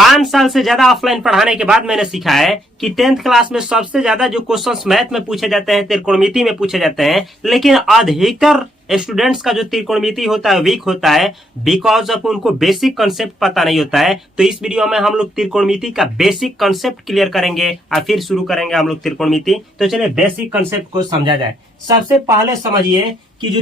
5 साल से ज्यादा ऑफलाइन पढ़ाने के बाद मैंने सीखा है कि 10th क्लास में सबसे ज्यादा जो क्वेश्चंस मैथ में पूछे जाते हैं त्रिकोणमिति में पूछे जाते हैं, लेकिन अधिकतर स्टूडेंट्स का जो त्रिकोणमिति होता है वीक होता है बिकॉज ऑफ उनको बेसिक कंसेप्ट पता नहीं होता है। तो इस वीडियो में हम लोग त्रिकोणमिति का बेसिक कंसेप्ट क्लियर करेंगे और फिर शुरू करेंगे हम लोग त्रिकोणमिति। तो चलिए बेसिक कंसेप्ट को समझा जाए। सबसे पहले समझिए कि जो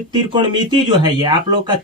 त्रिकोणमिति जो है ये आप लोग का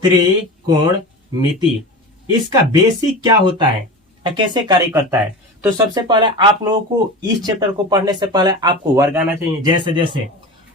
त्रिकोणमिति इसका बेसिक क्या होता है, कैसे कार्य करता है। तो सबसे पहले आप लोगों को इस चैप्टर को पढ़ने से पहले आपको वर्ग आना चाहिए। जैसे जैसे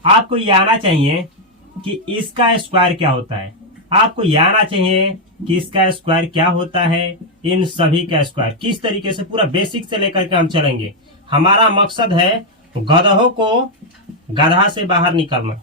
आपको ये आना चाहिए कि इसका स्क्वायर क्या होता है, आपको ये आना चाहिए कि इसका स्क्वायर क्या होता है, इन सभी का स्क्वायर किस तरीके से, पूरा बेसिक से लेकर के हम चलेंगे। हमारा मकसद है गधों को गधा से बाहर निकालना।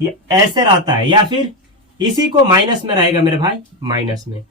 ये ऐसे रहता है या फिर इसी को माइनस में रहेगा मेरे भाई, माइनस में।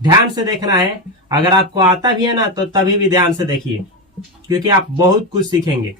ध्यान से देखना है, अगर आपको आता भी है ना तो तभी भी ध्यान से देखिए क्योंकि आप बहुत कुछ सीखेंगे।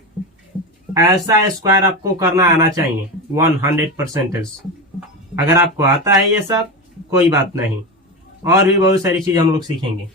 ऐसा स्क्वायर आपको करना आना चाहिए 100%। अगर आपको आता है ये सब कोई बात नहीं, और भी बहुत सारी चीज हम लोग सीखेंगे।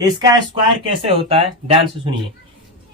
इसका स्क्वायर कैसे होता है ध्यान से सुनिए।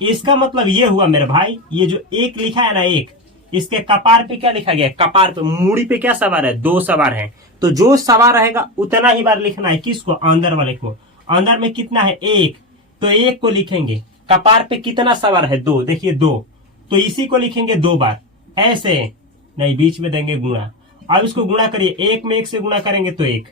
इसका मतलब ये हुआ मेरे भाई, ये जो एक लिखा है ना एक, इसके कपार पे क्या लिखा गया है, कपार पे मूड़ी पे क्या सवार है, 2 सवार है। तो जो सवार रहेगा उतना ही बार लिखना है। किसको, अंदर वाले को। अंदर में कितना है 1, तो 1 को लिखेंगे। कपार पे कितना सवार है 2, देखिए 2, तो इसी को लिखेंगे 2 बार। ऐसे नहीं, बीच में देंगे गुणा। अब इसको गुणा करिए, 1 में 1 से गुणा करेंगे तो 1,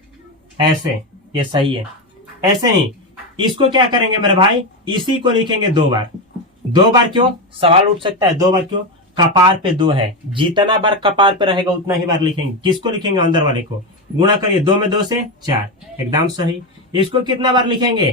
ऐसे, ये सही है। ऐसे ही इसको क्या करेंगे मेरे भाई, इसी को लिखेंगे 2 बार। 2 बार क्यों, सवाल उठ सकता है 2 बार क्यों, कपार पे 2 है, जितना बार कपार पे रहेगा उतना ही बार लिखेंगे। किसको लिखेंगे, अंदर वाले को। गुणा करिए, 2 में 2 से 4, एकदम सही। इसको कितना बार लिखेंगे,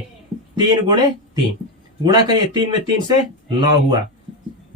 3 गुणे 3। गुणा करिए, 3 में 3 से 9 हुआ।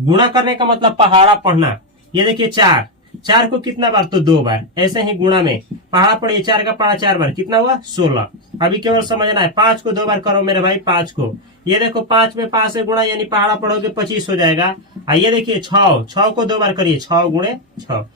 गुणा करने का मतलब पहाड़ा पढ़ना। ये देखिए 4 को कितना बार, तो 2 बार। ऐसे ही गुणा में पहाड़ा पढ़िए, 4 का पहाड़ा 4 बार, कितना हुआ 16। अभी केवल समझना है, 5 को 2 बार करो मेरे भाई, 5 को। ये देखो 5 में 5 से गुणा यानी पहाड़ा पढ़ोगे 25 हो जाएगा। ये देखिए 6 को 2 बार करिए, 6 गुणे 6।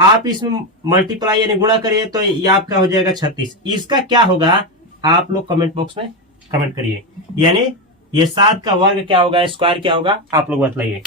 आप इसमें मल्टीप्लाई यानी गुणा करिए तो ये आपका हो जाएगा 36। इसका क्या होगा आप लोग कमेंट बॉक्स में कमेंट करिए, यानी ये 7 का वर्ग क्या होगा, स्क्वायर क्या होगा, आप लोग बतलाइए।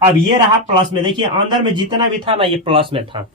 अब ये रहा प्लस में, देखिए अंदर में जितना भी था ना ये प्लस में था,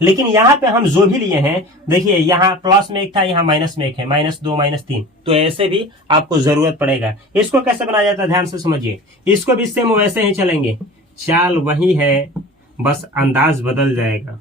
लेकिन यहाँ पे हम जो भी लिए हैं, देखिए यहाँ प्लस में 1 था, यहाँ माइनस में 1 है, -2 -3, तो ऐसे भी आपको जरूरत पड़ेगा। इसको कैसे बनाया जाता है ध्यान से समझिए। इसको भी सेम वैसे ही चलेंगे, चाल वही है बस अंदाज बदल जाएगा।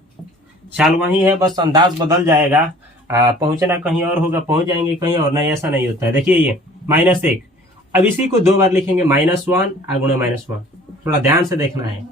चाल वही है बस अंदाज बदल जाएगा। पहुंचना कहीं और होगा, पहुंच जाएंगे कहीं और, नहीं ऐसा नहीं होता है। देखिए ये -1, अब इसी को 2 बार लिखेंगे, -1 गुणा -1। थोड़ा ध्यान से देखना है।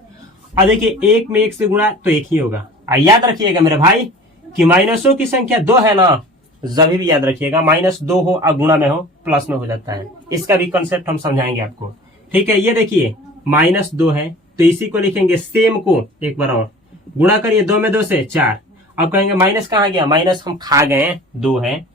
अब देखिए 1 में 1 से गुणा तो 1 ही होगा। याद रखिएगा मेरे भाई कि माइनसों की संख्या 2 है ना, जब भी याद रखिएगा -2 हो और गुणा में हो प्लस में हो जाता है। इसका भी कंसेप्ट हम समझाएंगे आपको, ठीक है। ये देखिए -2 है तो इसी को लिखेंगे सेम को एक बार और गुणा करिए, 2 में 2 से 4। अब कहेंगे माइनस कहाँ गया, माइनस हम खा गए, 2 है,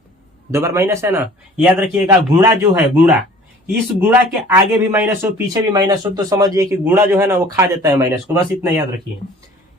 2 बार माइनस है ना। याद रखिएगा गुणा जो है, गुणा, इस गुणा के आगे भी माइनस हो पीछे भी माइनस हो तो समझिए कि गुणा जो है ना वो खा जाता है माइनस को, बस इतना याद रखिए।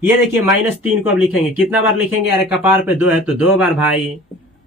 ये देखिए -3 को अब लिखेंगे, कितना बार लिखेंगे, अरे कपार पे 2 है तो 2 बार भाई।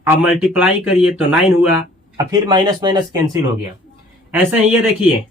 अब मल्टीप्लाई करिए तो 9 हुआ, अब फिर माइनस माइनस कैंसिल हो गया। ऐसे ही ये देखिए,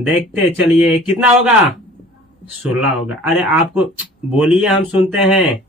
देखते चलिए कितना होगा, 16 होगा। अरे आपको बोलिए, हम सुनते हैं,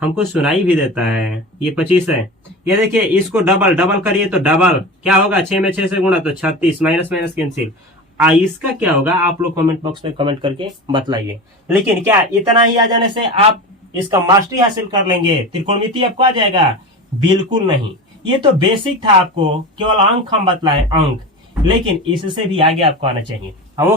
हमको सुनाई भी देता है। ये 25 है। ये देखिए इसको डबल करिए तो डबल क्या होगा, 6 में 6 से गुणा तो 36, माइनस माइनस कैंसिल। इसका क्या होगा आप लोग कमेंट बॉक्स में कमेंट करके बतलाइए। लेकिन क्या इतना ही आ जाने से आप इसका मास्टरी हासिल कर लेंगे, त्रिकोणमिति आपको आ जाएगा? बिल्कुल नहीं। ये तो बेसिक था, आपको केवल अंक हम बतलाए, अंक, लेकिन इससे भी आगे आपको आना चाहिए। अब वो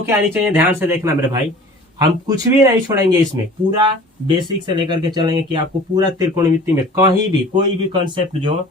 क्या आनी चाहिए, ध्यान से देखना मेरे भाई, हम कुछ भी नहीं छोड़ेंगे, इसमें पूरा बेसिक से लेकर के चलेंगे कि आपको पूरा त्रिकोणमिति में कहीं भी कोई भी कॉन्सेप्ट जो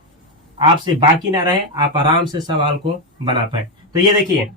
आपसे बाकी ना रहे, आप आराम से सवाल को बना पाए। तो ये देखिए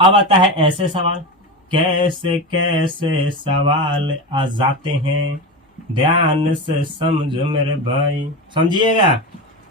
अब आता है ऐसे सवाल, कैसे कैसे सवाल आ जाते हैं, ध्यान से समझो मेरे भाई, समझिएगा।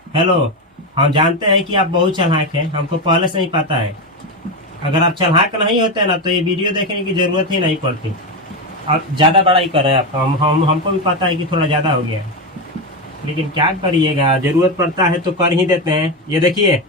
हेलो, हम जानते हैं कि आप बहुत चालाक हैं, हमको पहले से ही पता है। अगर आप चालाक नहीं होते ना तो ये वीडियो देखने की जरूरत ही नहीं पड़ती। आप ज्यादा बड़ा ही कर रहे हैं आपका, हमको भी पता है कि थोड़ा ज्यादा हो गया है, लेकिन क्या करिएगा, जरूरत पड़ता है तो कर ही देते हैं। ये देखिए,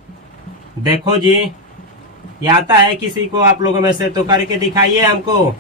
देखो जी, ये आता है किसी को आप लोगों में से तो करके दिखाइए हमको।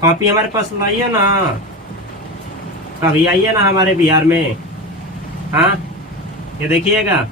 कॉपी हमारे पास लाइए ना, कभी आइए ना हमारे बिहार में। हाँ, ये देखिएगा,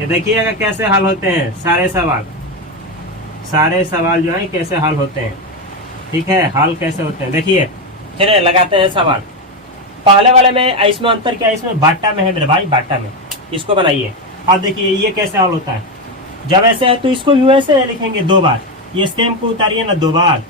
ये देखिएगा कैसे हल होते हैं सारे सवाल जो है कैसे हल होते हैं। ठीक है, हल कैसे होते हैं देखिए। चलिए लगाते हैं सवाल। पहले वाले में इसमें अंतर क्या है, इसमें बाटा में है मेरे भाई, बाटा में। इसको बनाइए। अब देखिए ये कैसे हल होता है। जब ऐसे है तो इसको भी वैसे लिखेंगे 2 बार। ये सेम को उतारिए ना 2 बार।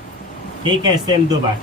ठीक है, सेम 2 बार।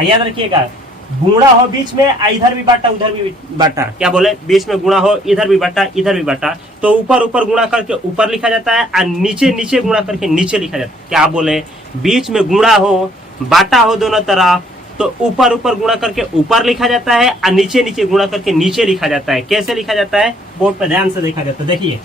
याद रखिएगा, गुणा हो बीच में, इधर भी बाटा उधर भी बाटा। क्या बोले, बीच में गुणा हो, इधर भी बाटा इधर भी बाटा, तो ऊपर ऊपर गुणा करके ऊपर लिखा जाता है और नीचे नीचे गुणा करके नीचे लिखा जाता है। क्या बोले, बीच में गुणा हो, बाटा हो दोनों तरफ, तो ऊपर ऊपर गुणा करके ऊपर लिखा जाता है और नीचे नीचे गुणा करके नीचे लिखा जाता है। कैसे लिखा जाता है, बोर्ड पर ध्यान से देखा जाता है। देखिए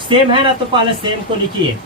सेम है ना, तो पहले सेम को लिखिए,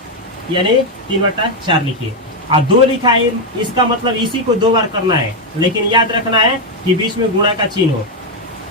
यानी 3/4 लिखिए। और 2 लिखा है, इसका मतलब इसी को 2 बार करना है, लेकिन याद रखना है कि बीच में गुणा का चिन्ह हो।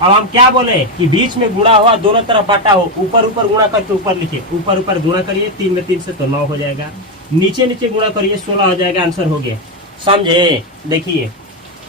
अब हम क्या बोले कि बीच में गुणा हुआ, दोनों तरफ बाटा हो, ऊपर ऊपर गुणा करके ऊपर लिखे। ऊपर ऊपर गुणा करिए, 3 में 3 से तो 9 हो जाएगा। नीचे नीचे गुणा करिए, 16 हो जाएगा। आंसर हो गया, समझे। देखिए,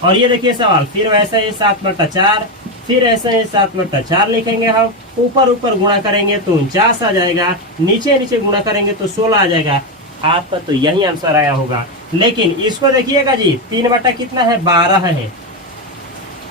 और ये देखिए सवाल, फिर वैसे ही 7/4, फिर ऐसे ही 7/4 लिखेंगे हम। ऊपर ऊपर गुणा करेंगे तो 49 आ जाएगा, नीचे नीचे गुणा करेंगे तो 16 आ जाएगा। आपका तो यही आंसर आया होगा। लेकिन इसको देखिएगा जी, 3 बटा कितना है, 12 है।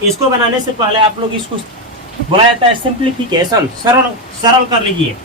इसको बनाने से पहले आप लोग इसको बोला जाता है सिंप्लीफिकेशन, सरल कर लीजिए,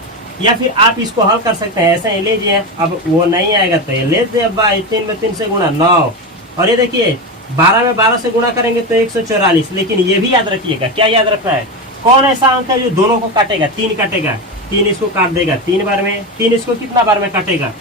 या फिर आप इसको हल कर सकते हैं। ऐसे ही लीजिए, अब वो नहीं आएगा तो ये ले दे भाई, 3 में 3 से गुणा 9। और ये देखिए 12 में 12 से गुणा करेंगे तो 144। लेकिन ये भी याद रखिएगा, क्या याद रखना है, कौन ऐसा अंक है जो दोनों को काटेगा, 3 काटेगा। 3 इसको काट देगा 3 बार में, 3 इसको कितना बार में काटेगा,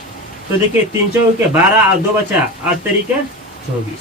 तो देखिए 3 चौके 12 और 2 बचा 8 तरीके 24।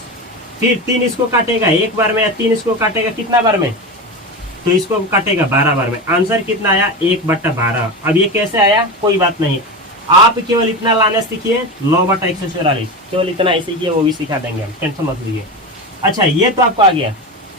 फिर 3 इसको काटेगा 1 बार में, 3 इसको काटेगा कितना बार में, तो इसको काटेगा 12 बार में। आंसर कितना आया, 1/12। अब ये कैसे आया, कोई बात नहीं, आप केवल इतना लाना सीखिए, 9/144, केवल इतना ही सीखिए, वो भी सिखा देंगे हम, टेंशन मत लीजिए। अच्छा, ये तो आपको आ गया।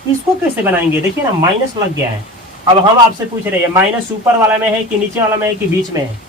इसको कैसे बनाएंगे, देखिए ना माइनस लग गया है। अब हम आपसे पूछ रहे हैं माइनस ऊपर वाला में है कि नीचे वाला में है कि बीच में है।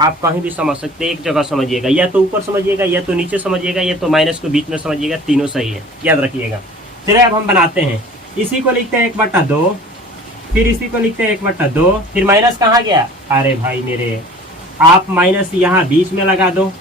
आप कहीं भी समझ सकते हैं, एक जगह समझिएगा, या तो ऊपर समझिएगा या तो नीचे समझिएगा या तो माइनस को बीच में समझिएगा, तीनों सही है, याद रखिएगा। चलिए अब हम बनाते हैं। इसी को लिखते हैं 1/2, फिर इसी को लिखते हैं 1/2, फिर माइनस कहाँ गया, अरे भाई मेरे, आप माइनस यहाँ बीच में लगा दो,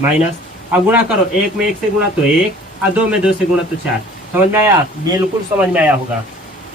माइनस। अब गुणा करो, 1 में 1 से गुणा तो 1, और 2 में 2 से गुणा तो 4। समझ में आया, बिल्कुल समझ में आया होगा।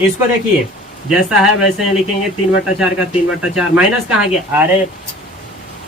इसको देखिए जैसा है वैसे ही लिखेंगे, 3/4 का 3/4। माइनस कहाँ गया, अरे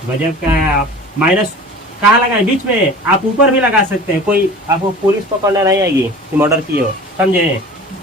गजब का है आप, माइनस कहाँ लगाए, बीच में। आप ऊपर भी लगा सकते हैं, कोई आपको पुलिस पकड़ना नहीं आएगी कि मर्डर किए हो, समझे।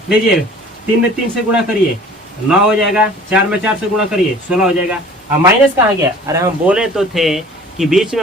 लीजिए 3 में 3 से गुणा करिए, 9 हो जाएगा। 4 में 4 से गुणा करिए, 16 हो जाएगा। अब माइनस कहाँ गया, अरे हम बोले तो थे कि बीच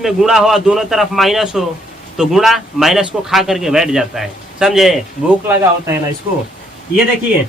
में गुणा हो, दोनों तरफ माइनस हो, तो गुणा माइनस को खा करके बैठ जाता है, समझे। भूख लगा होता है ना इसको। ये देखिए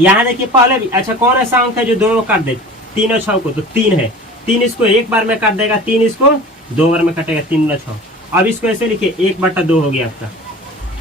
यहाँ देखिए पहले भी, अच्छा कौन ऐसा अंक है जो दोनों काट दे, 3 और 6 को, तो 3 है। 3 इसको 1 बार में काट देगा, 3 इसको 2 बार में काटेगा, 3 और 6। अब इसको ऐसे लिखिए, 1/2 हो गया आपका,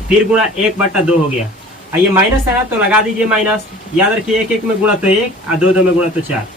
फिर गुणा 1/2 हो गया। ये माइनस है ना, तो लगा दीजिए माइनस। याद रखिए 1 1 में गुणा तो 1 और 2 2 में गुणा तो 4।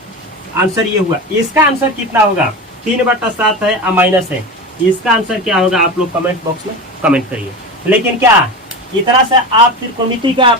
आंसर ये हुआ। इसका आंसर कितना होगा, 3/7 है और माइनस है। इसका आंसर क्या होगा, आप लोग कमेंट बॉक्स में कमेंट करिए। लेकिन क्या इतना से आप त्रिकोणमिति का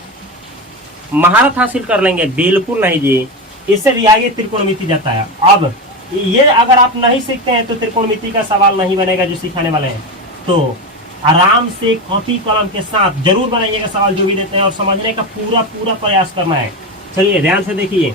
महारत हासिल कर लेंगे, बिल्कुल नहीं जी, इससे भी आगे त्रिकोणमिति जाता है। अब ये अगर आप नहीं सीखते हैं तो त्रिकोणमिति का सवाल नहीं बनेगा जो सिखाने वाले हैं। तो आराम से कॉपी कलम के साथ जरूर बनाइएगा सवाल जो भी देते हैं, और समझने का पूरा प्रयास करना है। चलिए ध्यान से देखिए,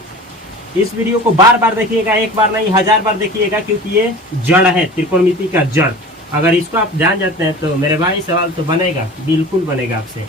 इस वीडियो को बार बार देखिएगा, एक बार नहीं 1000 बार देखिएगा, क्योंकि ये जड़ है, त्रिकोणमिति का जड़। अगर इसको आप जान जाते हैं तो मेरे भाई सवाल तो बनेगा, बिल्कुल बनेगा आपसे।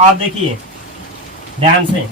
आप देखिए ध्यान से।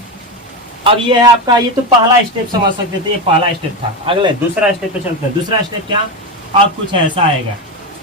अब ये है आपका, ये तो पहला स्टेप समझ सकते थे, ये पहला स्टेप था। अगले दूसरा स्टेप पे चलते हैं। दूसरा स्टेप क्या, अब कुछ ऐसा आएगा,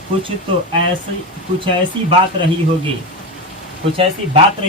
कुछ ऐसी बात रही होगी, कुछ ऐसी जरूरत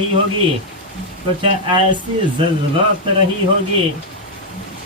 रही होगी,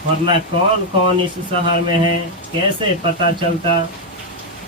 वरना कौन कौन इस शहर में है, कैसे पता चलता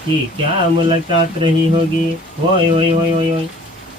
कि क्या मुलाकात रही होगी। ओए ओए ओए ओए ओए,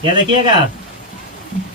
या देखिएगा,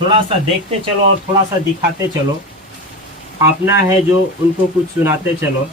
थोड़ा सा देखते चलो और थोड़ा सा दिखाते चलो। अपना है जो उनको कुछ सुनाते चलो,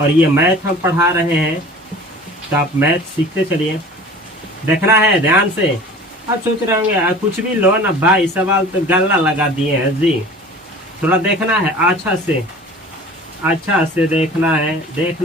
और ये मैथ हम पढ़ा रहे हैं तो आप मैथ सीखते चलिए। देखना है ध्यान से। आप सोच रहे होंगे कुछ भी लो ना भाई, सवाल तो गल्ला लगा दिए हैं जी। थोड़ा देखना है अच्छा से देखना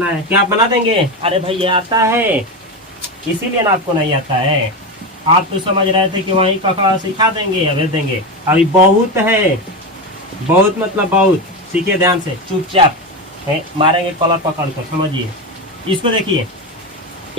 है। क्या आप बना देंगे? अरे भाई ये आता है, इसीलिए ना आपको नहीं आता है। आप तो समझ रहे थे कि वहीं कका सिखा देंगे या भेज देंगे। अभी बहुत है, बहुत मतलब बहुत। सीखिए ध्यान से, चुपचाप मारेंगे कॉलर पकड़ कर, समझिए। इसको देखिए,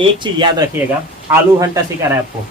एक चीज याद रखिएगा, आलू भंटा सिखा रहा है आपको,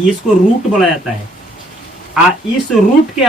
इसको रूट बोला जाता है। इस रूट के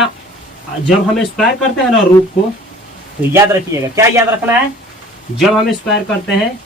जब हम स्क्वायर करते हैं ना रूट को, तो याद रखिएगा, क्या याद रखना है, जब हम स्क्वायर करते हैं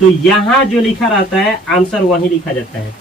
तो यहाँ जो लिखा रहता है आंसर वहीं लिखा जाता है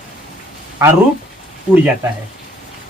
और रूट उड़ जाता है।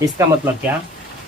इसका मतलब क्या,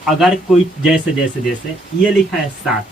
अगर कोई जैसे जैसे जैसे ये लिखा है 7,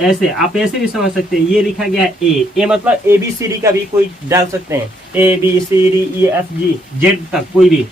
ऐसे आप ऐसे भी समझ सकते हैं, ये लिखा गया है ए मतलब ABCD का भी कोई डाल सकते हैं, ABCDEFG Z तक कोई भी।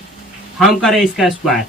हम करें इसका स्क्वायर,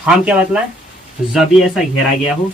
हम क्या मतलब जब भी ऐसा घेरा गया हो,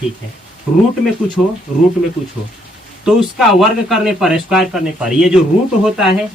ठीक है। रूट में कुछ हो तो उसका वर्ग करने पर, स्क्वायर करने पर ये जो रूट होता है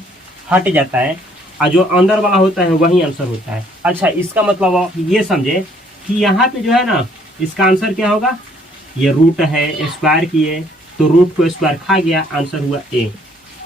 हट जाता है और जो अंदर वाला होता है वही आंसर होता है। अच्छा, इसका मतलब ये समझे कि यहाँ पे जो है ना, इसका आंसर क्या होगा, ये रूट है, स्क्वायर किए तो रूट को स्क्वायर खा गया, आंसर हुआ ए।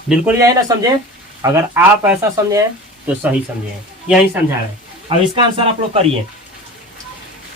बिल्कुल यही ना समझे। अगर आप ऐसा समझे तो सही समझे, यही समझा रहे हैं। अब इसका आंसर आप लोग करिए,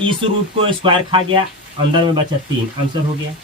इस रूट को स्क्वायर खा गया, अंदर में बचा 3, आंसर हो गया।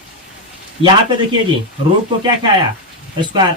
यहाँ पे देखिए जी, रूट को क्या खाया, स्क्वायर,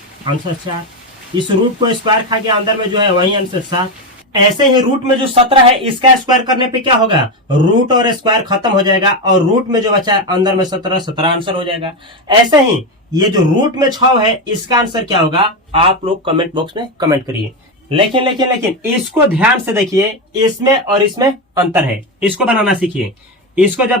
आंसर 4। इस रूट को स्क्वायर खा गया, अंदर में जो है वही आंसर 7। ऐसे ही रूट में जो 17 है, इसका स्क्वायर करने पे क्या होगा, रूट और स्क्वायर खत्म हो जाएगा और रूट में जो बचा है अंदर में 17 आंसर हो जाएगा। ऐसे ही ये जो रूट में 6 है, इसका आंसर क्या होगा, आप लोग कमेंट बॉक्स में कमेंट करिए। लेकिन लेकिन लेकिन इसको ध्यान से देखिए, इसमें और इसमें अंतर है, इसको बनाना सीखिए। इसको जब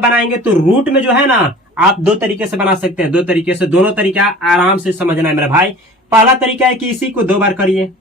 बनाएंगे तो रूट में जो है ना, आप 2 तरीके से बना सकते हैं, 2 तरीके से, दोनों तरीका आराम से समझना है मेरा भाई। पहला तरीका है कि इसी को 2 बार करिए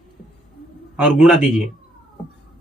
और गुणा दीजिए,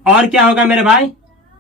और क्या होगा मेरे भाई,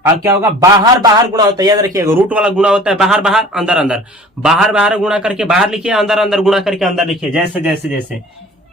अब क्या होगा, बाहर बाहर गुणा होता है, याद रखिएगा। रूट वाला गुणा होता है बाहर बाहर अंदर अंदर, बाहर बाहर गुणा करके बाहर लिखिए, अंदर अंदर गुणा करके अंदर लिखिए, जैसे जैसे जैसे।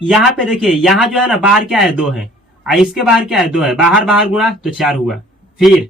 यहाँ पे देखिए, यहाँ जो है ना, बाहर क्या है, 2 है, इसके बाहर क्या है, 2 है, बाहर बाहर गुणा तो 4 हुआ। फिर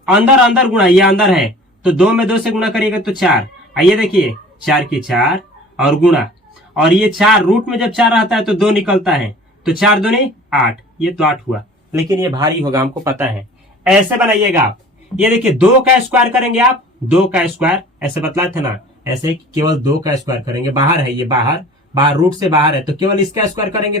अंदर अंदर गुणा, ये अंदर है तो 2 में 2 से गुणा करिएगा तो 4। आइए देखिए, 4 की 4 और गुणा, और ये 4 रूट में जब 4 रहता है तो 2 निकलता है, तो 4 दूनी 8, ये तो 8 हुआ। लेकिन ये भारी होगा, हमको पता है। ऐसे बनाइएगा आप, ये देखिए 2 का स्क्वायर करेंगे आप, 2 का स्क्वायर ऐसे बतलाए थे ना, ऐसे केवल 2 का स्क्वायर करेंगे। बाहर है, ये बाहर रूट से बाहर है, तो केवल इसका स्क्वायर करेंगे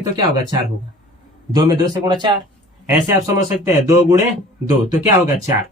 तो क्या होगा, 4 होगा। 2 में 2 से गुणा 4, ऐसे आप समझ सकते हैं, 2 गुणे 2 तो क्या होगा, 4।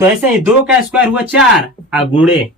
तो ऐसे ही 2 का स्क्वायर हुआ 4 और गुणे,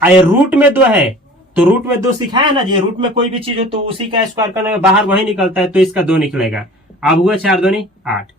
रूट में 2 है तो रूट में 2 सिखाया ना जी, रूट में कोई भी चीज हो तो उसी का स्क्वायर करने में बाहर वही निकलता है, तो इसका 2 निकलेगा। अब हुआ 4 दूनी 8।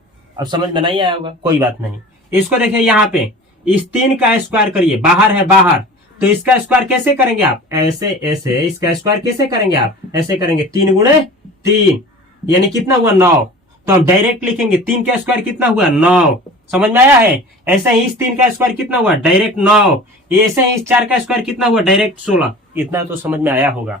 अब समझ में नहीं आया होगा, कोई बात नहीं। इसको देखिए, यहाँ पे इस 3 का स्क्वायर करिए, बाहर है बाहर, तो इसका स्क्वायर कैसे करेंगे आप, ऐसे ऐसे। इसका स्क्वायर कैसे करेंगे आप, ऐसे करेंगे, 3 गुणे 3 यानी कितना हुआ, 9। तो हम डायरेक्ट लिखेंगे 3 का स्क्वायर कितना हुआ, 9। समझ में आया है। ऐसे ही इस 3 का स्क्वायर कितना हुआ, डायरेक्ट 9। ऐसे ही इस 4 का स्क्वायर कितना हुआ, डायरेक्ट 16। इतना तो समझ में आया होगा।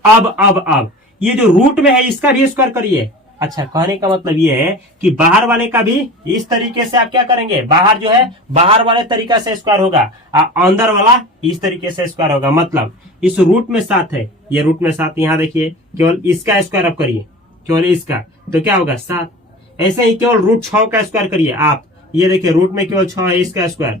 अब ये जो रूट में है इसका भी स्क्वायर करिए। अच्छा, कहने का मतलब ये है कि बाहर वाले का भी इस तरीके से आप क्या करेंगे, बाहर जो है बाहर वाले तरीका से स्क्वायर होगा, अंदर वाला इस तरीके से स्क्वायर होगा। मतलब इस रूट में 7 है, ये रूट में 7, यहाँ देखिए केवल इसका स्क्वायर आप करिए, केवल इसका, तो क्या होगा 7। ऐसे ही केवल रूट 6 का स्क्वायर करिए आप, ये देखिए रूट में केवल 6 है, इसका स्क्वायर,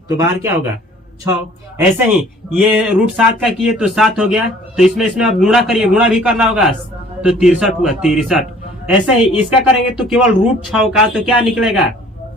तो बाहर क्या होगा 6। ऐसे ही ये रूट 7 का किए तो 7 हो गया, तो इसमें आप गुणा करिए, गुणा भी करना होगा, तो 63 हुआ, 63। ऐसे ही इसका करेंगे तो केवल रूट 6 का, तो क्या निकलेगा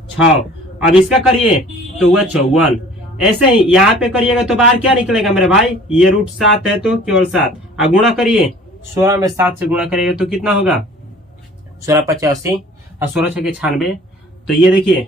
6। अब इसका करिए तो हुआ 54। ऐसे ही यहाँ पे करिएगा तो बाहर क्या निकलेगा मेरे भाई, ये रूट 7 है तो केवल 7। अब गुणा करिए, 16 में 7 से गुणा करिएगा तो कितना होगा, 16 85 और 16 6 96। तो ये देखिए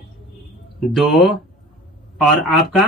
2 और आपका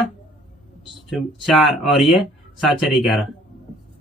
4 और ये 7 4 11,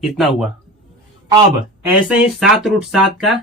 इतना हुआ। अब ऐसे ही 7 रूट 7 का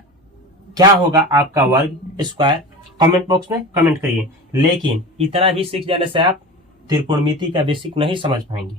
क्या होगा आपका वर्ग स्क्वायर, कमेंट बॉक्स में कमेंट करिए। लेकिन इतना भी सीख जाने से आप त्रिकोणमिति का बेसिक नहीं समझ पाएंगे।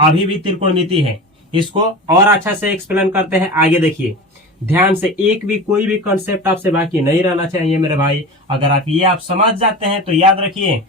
अभी भी त्रिकोणमिति है, इसको और अच्छा से एक्सप्लेन करते हैं, आगे देखिए ध्यान से। एक भी कोई भी कॉन्सेप्ट आपसे बाकी नहीं रहना चाहिए मेरे भाई। अगर आप समझ जाते हैं तो याद रखिए,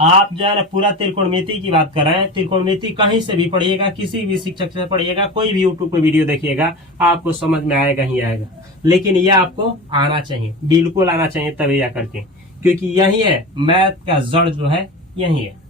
आप जो है ना पूरा त्रिकोणमिति की बात कर रहे हैं। त्रिकोणमिति कहीं से भी पढ़िएगा, किसी भी शिक्षक से पढ़िएगा, कोई भी यूट्यूब पे वीडियो देखिएगा, आपको समझ में आएगा ही आएगा। लेकिन यह आपको आना चाहिए, बिल्कुल आना चाहिए तभी जा करके, क्योंकि यही है मैथ का जड़ जो है, यही है।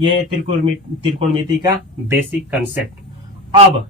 यह त्रिकोणमिति का बेसिक कंसेप्ट। अब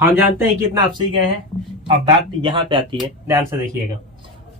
हम जानते हैं कितना आप सीख गए हैं। अब बात यहाँ पे आती है, ध्यान से देखिएगा।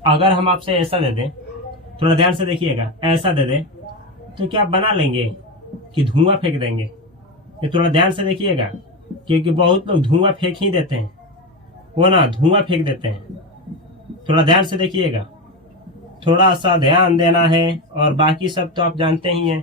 अगर हम आपसे ऐसा दे दें, थोड़ा ध्यान से देखिएगा, ऐसा दे दें तो क्या आप बना लेंगे कि धुआं फेंक देंगे? ये थोड़ा ध्यान से देखिएगा, क्योंकि बहुत लोग धुआं फेंक ही देते हैं, वो ना धुआं फेंक देते हैं। थोड़ा ध्यान से देखिएगा, थोड़ा सा ध्यान देना है, और बाकी सब तो आप जानते ही हैं।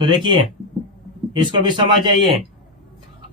तो देखिए इसको भी समझ जाइए।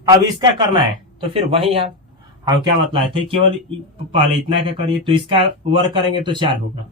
अब इसका करना है तो फिर वही हम क्या बतलाए थे, केवल पहले इतना क्या करिए, तो इसका वर्क करेंगे तो 4 होगा,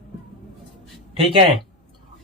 ठीक है।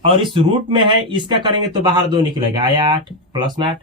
और इस रूट में है, इसका करेंगे तो बाहर 2 निकलेगा, आया 8 प्लस में 8,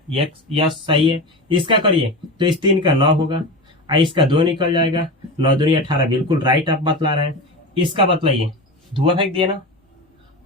यस सही है। इसका करिए तो इस 3 का 9 होगा, इसका 2 निकल जाएगा, 9 दूनी 18, बिल्कुल राइट आप बतला रहे हैं। इसका बतलाइए, धुआं फेंक दिए ना,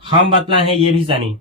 हम बतलाए हैं ये भी जानिए।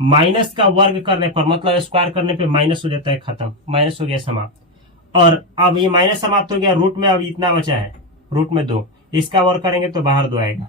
माइनस का वर्ग करने पर, मतलब स्क्वायर करने पे माइनस हो जाता है, खत्म, माइनस हो गया समाप्त। और अब ये माइनस समाप्त हो गया, रूट में अब इतना बचा है, रूट में 2, इसका वर्ग करेंगे तो बाहर 2 आएगा।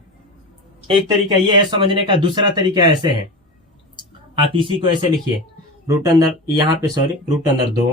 एक तरीका ये है समझने का। दूसरा तरीका ऐसे है, आप इसी को ऐसे लिखिए, रूट अंदर यहाँ पे रूट अंदर 2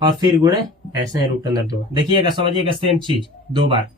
और फिर गुणे ऐसे है रूट अंदर 2। देखिएगा, समझिएगा, सेम चीज 2 बार।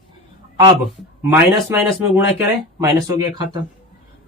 अब माइनस माइनस में गुणा करें, माइनस हो गया, खत्म।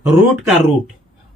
रूट का रूट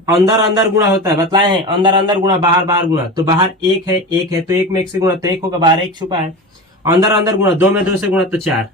अंदर अंदर गुणा होता है, बतलाए हैं, अंदर अंदर गुणा, बाहर बाहर गुणा। तो बाहर 1 है, 1 है तो 1 में 1 से गुणा तो 1 होगा, बाहर 1 छुपा है। अंदर अंदर गुणा, 2 में 2 से गुणा तो 4।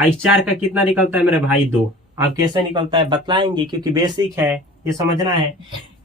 इस 4 का कितना निकलता है मेरे भाई? 2। अब कैसे निकलता है बतलाएंगे, क्योंकि बेसिक है, ये समझना है।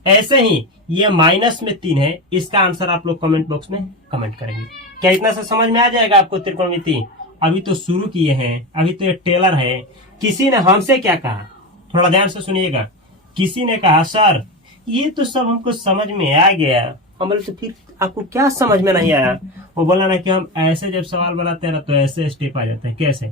ऐसे ही ये माइनस में 3 है, इसका आंसर आप लोग कमेंट बॉक्स में कमेंट करेंगे। क्या इतना से समझ में आ जाएगा आपको त्रिकोणमिति? अभी तो शुरू किए हैं, अभी तो ये टेलर है। किसी ने हमसे क्या कहा, थोड़ा ध्यान से सुनिएगा। किसी ने कहा सर ये तो सब हमको समझ में आ गया। हम बोले तो फिर आपको क्या समझ में नहीं आया? वो बोला ना कि हम ऐसे जब सवाल बनाते हैं ना तो ऐसे स्टेप आ जाते हैं। कैसे?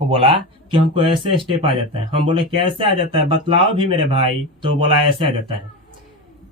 वो बोला कि हमको ऐसे स्टेप आ जाता है। हम बोले कैसे आ जाता है, बतलाओ भी मेरे भाई। तो बोला ऐसे आ जाता है,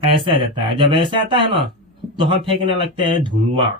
ऐसे आ जाता है। जब ऐसे आता है ना तो हम फेंकने लगते हैं धुआं।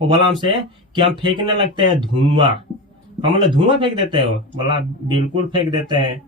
वो बोला हमसे कि हम फेंकने लगते हैं धुआं। हम बोले धुआं फेंक देते हो? बोला बिल्कुल फेंक देते हैं,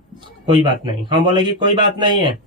कोई बात नहीं। हम बोले कि कोई बात नहीं है,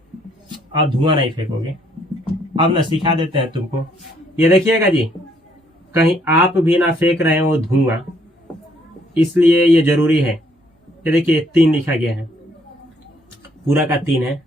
आप धुआं नहीं फेंकोगे, अब ना सिखा देते हैं तुमको। ये देखिएगा जी, कहीं आप भी ना फेंक रहे हो धुआं, इसलिए ये जरूरी है। ये देखिए 3 लिखा गया है, पूरा का 3 है।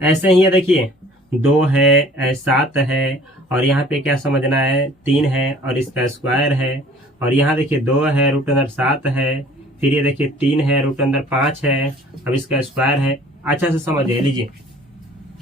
ऐसे ही ये देखिए 2 है, 7 है, और यहाँ पे क्या समझना है, 3 है और इसका स्क्वायर है। और यहाँ देखिए 2 है, रूट अंदर 7 है, फिर ये देखिए 3 है, रूट अंदर 5 है, अब इसका स्क्वायर है। अच्छा से समझिए, लीजिए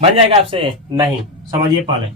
बन जाएगा आपसे? नहीं, समझिए पहले।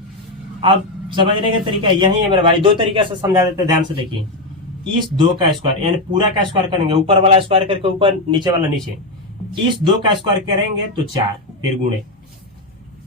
अब समझने का तरीका यही है मेरे भाई, 2 तरीके से समझा देते हैं, ध्यान से देखिए। इस 2 का स्क्वायर, यानी पूरा का स्क्वायर करेंगे, ऊपर वाला स्क्वायर करके ऊपर, नीचे वाला नीचे। इस 2 का स्क्वायर करेंगे तो 4, फिर गुणे।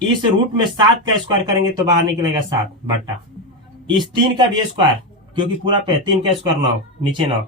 इस रूट में 7 का स्क्वायर करेंगे तो बाहर निकलेगा 7 बटा। इस 3 का भी स्क्वायर, क्योंकि पूरा पे 3 का स्क्वायर 9, नीचे 9,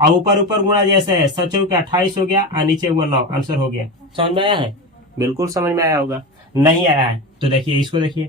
और ऊपर ऊपर गुणा जैसे है, 7 का 28 हो गया और नीचे हुआ 9, आंसर हो गया। समझ में आया है? बिल्कुल समझ में आया होगा। नहीं आया है तो देखिए इसको देखिए।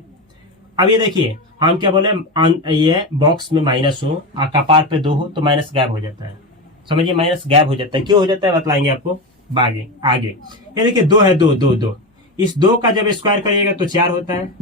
अब ये देखिए हम क्या बोले, ये बॉक्स में माइनस हो और कपार पे 2 हो तो माइनस गायब हो जाता है। समझिए, माइनस गायब हो जाता है। क्यों हो जाता है बतलाएंगे आपको आगे आगे। ये देखिए 2 है, 2 2 2, इस 2 का जब स्क्वायर करिएगा तो 4 होता है।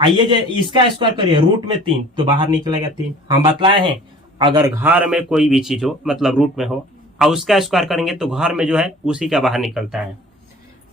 आइए जो इसका स्क्वायर करिए, रूट में 3 तो बाहर निकलेगा 3। हम बतलाए हैं अगर घर में कोई भी चीज हो, मतलब रूट में हो, और उसका स्क्वायर करेंगे तो घर में जो है उसी का बाहर निकलता है।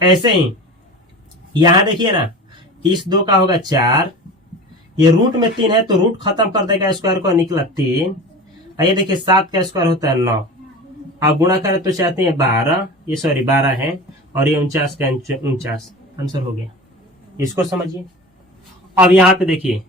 ऐसे ही यहाँ देखिए ना, इस 2 का होगा 4, ये रूट में 3 है तो रूट खत्म कर देगा, स्क्वायर को निकला 3। ये देखिए 7 का स्क्वायर होता है 9, अब गुणा करें तो चाहते हैं 12, ये सॉरी 12 है, और ये 49 का 49, आंसर हो गया। इसको समझिए। अब यहाँ पे देखिए,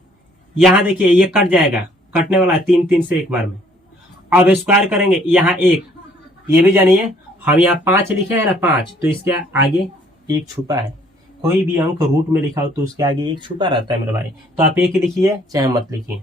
यहाँ देखिए ये कट जाएगा, कटने वाला है 3 3 से एक बार में। अब स्क्वायर करेंगे, यहाँ 1, ये भी जानिए हम यहाँ 5 लिखे हैं ना, 5, तो इसके आगे 1 छुपा है। कोई भी अंक रूट में लिखा हो तो उसके आगे 1 छुपा रहता है मेरे भाई, तो आप 1 लिखिए चाहे मत लिखिए।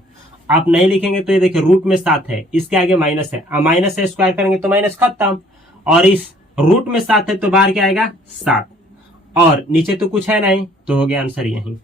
आप नहीं लिखेंगे तो ये देखिए रूट में 7 है, इसके आगे माइनस है, अब माइनस से स्क्वायर करेंगे तो माइनस खत्म, और इस रूट में 7 है तो बाहर क्या आएगा 7, और नीचे तो कुछ है नहीं, तो हो गया आंसर यही।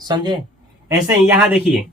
समझे? ऐसे ही यहाँ देखिए,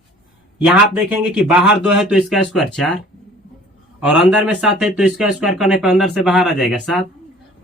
यहाँ आप देखेंगे कि बाहर 2 है तो इसका स्क्वायर 4, और अंदर में 7 है तो इसका स्क्वायर करने पर अंदर से बाहर आ जाएगा 7,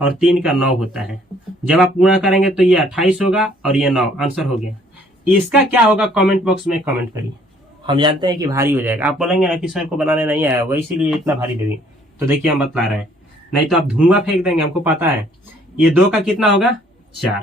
और 3 का 9 होता है। जब आप गुणा करेंगे तो ये 28 होगा और ये 9, आंसर हो गया। इसका क्या होगा कमेंट बॉक्स में कमेंट करिए। हम जानते हैं कि भारी हो जाएगा, आप बोलेंगे ना कि सर को बनाने नहीं आया होगा इसीलिए इतना भारी दे दिए, तो देखिए हम बतला रहे हैं, नहीं तो आप धुआं फेंक देंगे, हमको पता है। ये 2 का कितना होगा 4,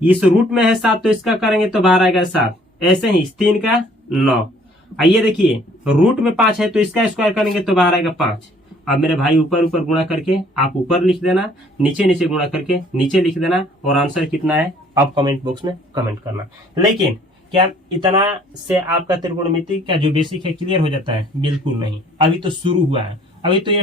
इस रूट में है 7 तो इसका करेंगे तो बाहर आएगा 7, ऐसे ही 3 का 9। आइए देखिए रूट में 5 है तो इसका स्क्वायर करेंगे तो बाहर आएगा 5। अब मेरे भाई ऊपर ऊपर गुणा करके आप ऊपर लिख देना, नीचे नीचे गुणा करके नीचे लिख देना, और आंसर कितना है आप कमेंट बॉक्स में कमेंट करना। लेकिन क्या इतना से आपका त्रिकोणमिति का जो बेसिक है क्लियर हो जाता है? बिल्कुल नहीं, अभी तो शुरू हुआ है, अभी तो ये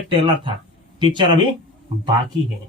ट्रेलर था, पिक्चर अभी बाकी है।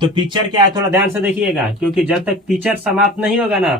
तो पिक्चर क्या है थोड़ा ध्यान से देखिएगा, क्योंकि जब तक पिक्चर समाप्त नहीं होगा ना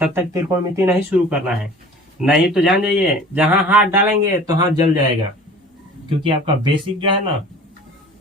तब तक त्रिकोणमिति नहीं शुरू करना है, नहीं तो जान जाइए जहां हाथ डालेंगे तो हाथ जल जाएगा, क्योंकि आपका बेसिक जो है ना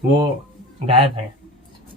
वो गायब है।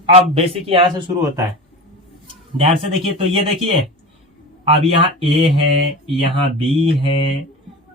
अब बेसिक यहाँ से शुरू होता है, ध्यान से देखिए। तो ये देखिए अब यहाँ ए है, यहाँ बी है,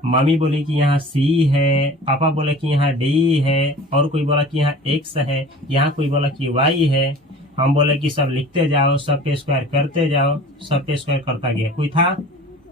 मम्मी बोले कि यहाँ सी है, पापा बोले कि यहाँ डी है, और कोई बोला कि यहाँ एक्स है, यहाँ कोई बोला कि वाई है। हम बोले कि सब लिखते जाओ, सब पे स्क्वायर करते जाओ, सब पे स्क्वायर करता गया, कोई था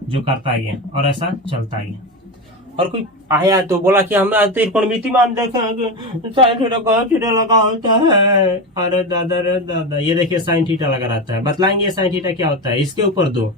जो करता गया और ऐसा चलता गया। और कोई आया तो बोला कि हम त्रिकोणमिति में हम देखेंगे साइन थीटा कॉस थीटा लगा होता है। अरे दादा रे दादा, ये देखिए साइन थीटा लगा रहता है, बतलाएंगे साइन थीटा क्या होता है। इसके ऊपर 2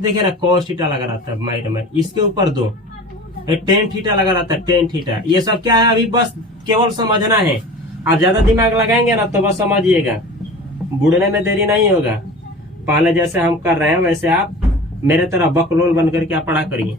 देखिए ना कॉस थीटा लगा रहता है, माइर इसके ऊपर 2 टेन थीटा लगा रहता है, टेन थीटा। ये सब क्या है अभी बस केवल समझना है, आप ज्यादा दिमाग लगाएंगे ना तो बस समझिएगा, बुढ़ने में देरी नहीं होगा। पहले जैसे हम कर रहे हैं वैसे आप मेरे तरह बकलोल बन करके आप पढ़ा करिए,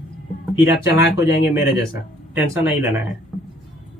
फिर आप चालाक हो जाएंगे मेरे जैसा, टेंशन नहीं लेना है।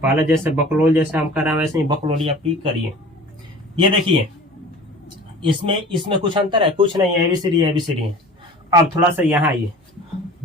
पहले जैसे बकलोल जैसे हम कर रहे हैं वैसे ही बकलोली आप भी करिए। ये देखिए इसमें कुछ अंतर है? कुछ नहीं है, एबीसीडी एबीसीडी है। अब थोड़ा सा यहाँ आइए,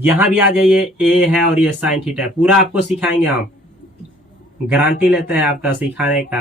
यहाँ भी आ जाइए, ए है और ये साइन थीटा है, पूरा आपको सिखाएंगे हम, गारंटी लेते हैं आपका सिखाने का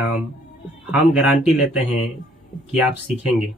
हम गारंटी लेते हैं कि आप सीखेंगे,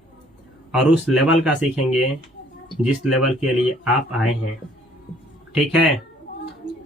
और उस लेवल का सीखेंगे जिस लेवल के लिए आप आए हैं। ठीक है?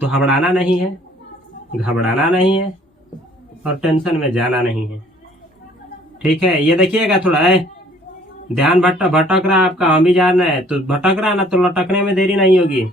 तो घबराना नहीं है, घबराना नहीं है, और टेंशन में जाना नहीं है। ठीक है? ये देखिएगा थोड़ा है ध्यान भटक रहा है आपका, हम भी जान रहे हैं, तो भटक रहा ना तो लटकने में देरी नहीं होगी।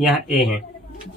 यहाँ ए है,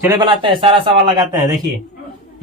चले बनाते हैं, सारा सवाल लगाते हैं। देखिए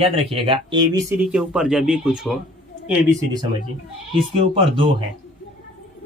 याद रखिएगा, एबीसीडी के ऊपर जब भी कुछ हो, एबीसीडी समझिए, इसके ऊपर 2 है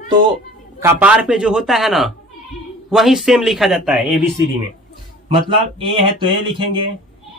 तो कपार पे जो होता है ना वही सेम लिखा जाता है एबीसीडी में। मतलब ए है तो ए लिखेंगे,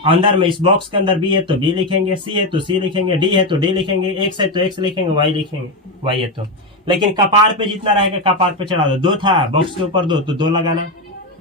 अंदर में इस बॉक्स के अंदर बी है तो बी लिखेंगे, सी है तो सी लिखेंगे, डी है तो डी लिखेंगे, एक्स है तो एक्स लिखेंगे, वाई लिखेंगे, वाई है तो। लेकिन कपार पे जितना रहेगा कपार पे चढ़ा दो। 2 था बॉक्स के ऊपर 2 तो 2 लगाना,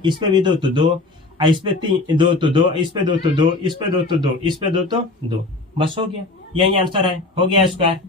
इस पे भी 2 तो 2, इस पे 3 2 तो 2, इस पे 2 तो 2, इस पे 2 तो 2, इस पे 2 तो 2, बस हो गया, यही आंसर है, हो गया स्क्वायर।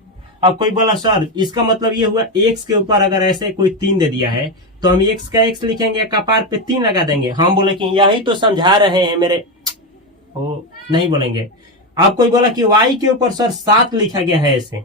अब कोई बोला सर इसका मतलब ये हुआ एक्स के ऊपर अगर ऐसे कोई 3 दे दिया है तो हम एक्स का एक्स लिखेंगे, कपार पे 3 लगा देंगे। हम बोले कि यही तो समझा रहे हैं मेरे, ओ नहीं बोलेंगे। अब कोई बोला कि वाई के ऊपर सर 7 लिखा गया है ऐसे,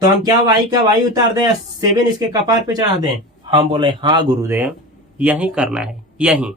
तो हम क्या वाई का वाई उतार दें, 7 इसके कपार पे चढ़ा दें? हम बोले हाँ गुरुदेव यही करना है, यही,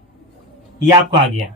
ये आपको आ गया।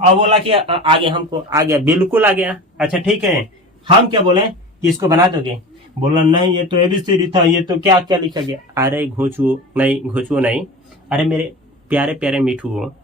अब बोला कि आगे हमको आ गया, बिल्कुल आ गया। अच्छा ठीक है, हम क्या बोले कि इसको बना दोगे? बोला नहीं ये तो एबीसीडी था, ये तो क्या क्या लिखा गया। अरे घोचू नहीं, अरे मेरे प्यारे प्यारे मिठू हो,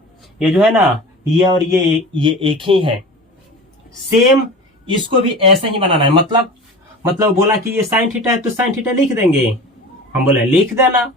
ये जो है ना ये और ये एक ही है, सेम इसको भी ऐसे ही बनाना है। मतलब बोला कि ये साइन थीटा है तो साइन थीटा लिख देंगे, हम बोले लिख देना।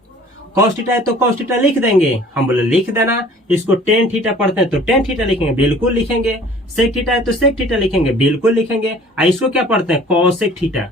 कॉस थीटा है तो कॉस थीटा लिख देंगे, हम बोले लिख देना। इसको टेन थीटा पढ़ते हैं तो टेन थीटा लिखेंगे, बिल्कुल लिखेंगे। सेक थीटा है तो सेक थीटा लिखेंगे, बिल्कुल लिखेंगे। इसको क्या पढ़ते हैं कॉसेक थीटा,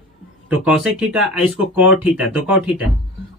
तो कॉसेक थीटा। इसको कॉट थीटा तो कॉट थीटा।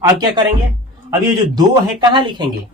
अब क्या करेंगे, अब ये जो 2 है कहाँ लिखेंगे?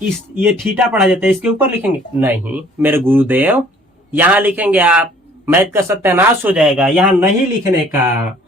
ये थीटा पढ़ा जाता है, इसके ऊपर लिखेंगे? नहीं मेरे गुरुदेव, यहाँ लिखेंगे आप, मैथ का सत्यानाश हो जाएगा। यहाँ नहीं लिखने का,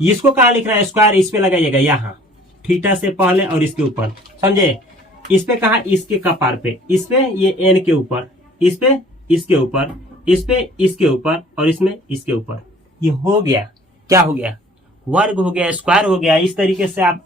इसको कहाँ लिखना है? स्क्वायर इस पे लगाइएगा, यहाँ थीटा से पहले और इसके ऊपर, समझे? इस पे कहा, इसके कपार पे, इस पे ये एन के ऊपर, इस पे इसके ऊपर, इस पे इसके ऊपर और इसमें इसके ऊपर, ये हो गया, क्या हो गया, वर्ग हो गया, स्क्वायर हो गया। इस तरीके से आप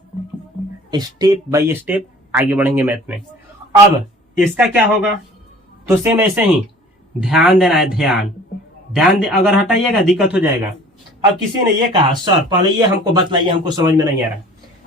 स्टेप बाय स्टेप आगे बढ़ेंगे मैथ में। अब इसका क्या होगा, तो सेम ऐसे ही ध्यान देना है, ध्यान दे, अगर हटाइएगा दिक्कत हो जाएगा। अब किसी ने ये कहा सर पहले ये हमको बतलाइए, हमको समझ में नहीं आ रहा,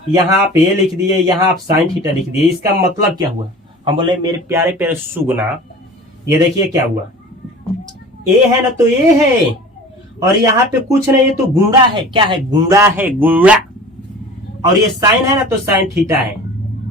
यहाँ आप ये लिख दिए, यहाँ आप साइन थीटा लिख दिए, इसका मतलब क्या हुआ। हम बोले मेरे प्यारे प्यारे सुगना, ये देखिए क्या हुआ, ए है ना तो ए है, और यहाँ पे कुछ नहीं, ये तो गुणा है, क्या है, गुणा है, गुणा, और ये साइन है ना तो साइन थीटा है।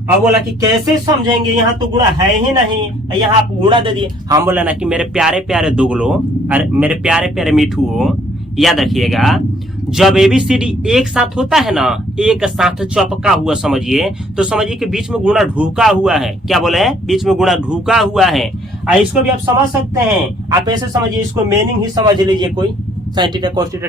अब बोला कि कैसे समझेंगे, यहाँ तो गुणा है ही नहीं, यहाँ आप गुणा दे दिए। हम बोला ना कि मेरे प्यारे प्यारे दुगलो, अरे मेरे प्यारे प्यारे मिठुओ, याद रखिएगा जब एबीसीडी एक साथ होता है ना, एक साथ चपका हुआ समझिए, तो समझिए कि बीच में गुणा ढूका हुआ है। क्या बोले, बीच में गुणा ढूका हुआ है। इसको भी आप समझ सकते हैं, आप ऐसे समझिए, इसको मीनिंग ही समझ लीजिए, कोई sine theta cos theta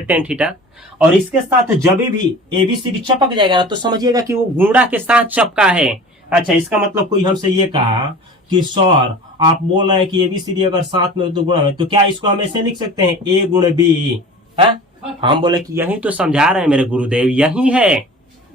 tan theta, और इसके साथ जब भी एबीसीडी चपक जाएगा ना तो समझिएगा कि वो गुणा के साथ चपका है। अच्छा, इसका मतलब कोई हमसे ये कहा कि सर आप बोल रहे हैं कि एबीसीडी अगर साथ में तो गुणा में, तो क्या इसको हम ऐसे लिख सकते हैं ए गुणे बी है? हम बोले कि यही तो समझा रहे हैं मेरे गुरुदेव, यही है।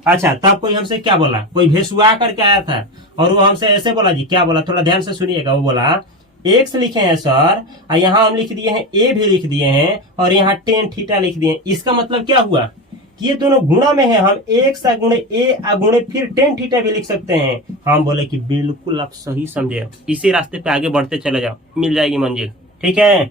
अच्छा, तब कोई हमसे क्या बोला, कोई भेसुआ करके आया था और वो हमसे ऐसे बोला जी, क्या बोला, थोड़ा ध्यान से सुनिएगा। वो बोला एक्स लिखे हैं सर, और यहाँ हम लिख दिए हैं ए भी लिख दिए हैं, और यहाँ टेन थीटा लिख दिए हैं। इसका मतलब क्या हुआ कि ये दोनों गुणा में है, हम एक्स गुणे ए गुणे फिर टेन थीटा भी लिख सकते हैं। हम बोले कि बिल्कुल आप सही समझे, इसी रास्ते पे आगे बढ़ते चले जाओ, मिल जाएगी मंजिल। ठीक है,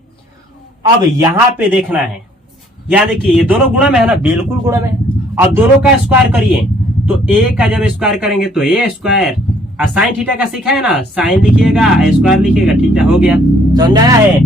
अब यहाँ पे देखना है, यहाँ देखिए ये दोनों गुणा में है ना, बिल्कुल गुणा में है। अब दोनों का स्क्वायर करिए, तो ए का जब स्क्वायर करेंगे तो ए स्क्वायर, और साइन थीटा का सीखा है ना, साइन लिखिएगा स्क्वायर लिखिएगा, थीटा हो गया, समझ आया है।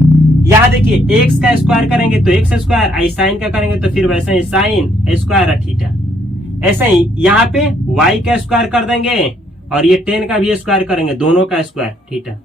यहाँ देखिए एक्स का स्क्वायर करेंगे तो एक्स स्क्वायर, आई साइन का करेंगे तो फिर वैसे ही साइन स्क्वायर और थीटा। ऐसे ही यहाँ पे वाई का स्क्वायर कर देंगे और ये 10 का भी स्क्वायर करेंगे, दोनों का स्क्वायर थीटा।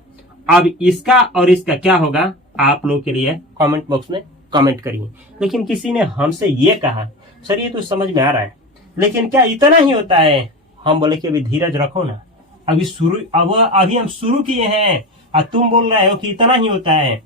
अब इसका और इसका क्या होगा, आप लोग के लिए कमेंट बॉक्स में कमेंट करिए। लेकिन किसी ने हमसे ये कहा सर ये तो समझ में आ रहा है, लेकिन क्या इतना ही होता है। हम बोले कि अभी धीरज रखो ना, अभी हम शुरू किए हैं और तुम बोल रहे हो कि इतना ही होता है,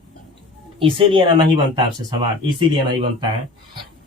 इसीलिए ना नहीं बनता आपसे सवाल, इसीलिए नहीं बनता है।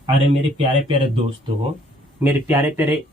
अरे मेरे प्यारे प्यारे दोस्तों, मेरे प्यारे प्यारे,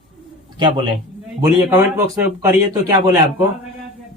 क्या बोले, बोलिए कमेंट बॉक्स में करिए, तो क्या बोले आपको,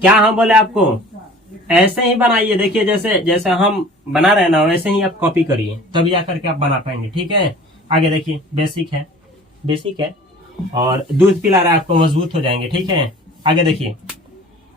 क्या हम बोले आपको, ऐसे ही बनाइए। देखिए जैसे हम बना रहे हैं ना, वैसे ही आप कॉपी करिए, तभी आकर के आप बना पाएंगे। ठीक है, आगे देखिए, बेसिक है और दूध पिला रहा है आपको, मजबूत हो जाएंगे। ठीक है, आगे देखिए,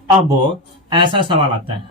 अब ऐसा सवाल आता है,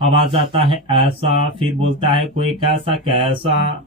आवाज आता है ऐसा, फिर बोलता है कोई कैसा कैसा।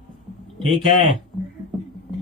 ठीक है,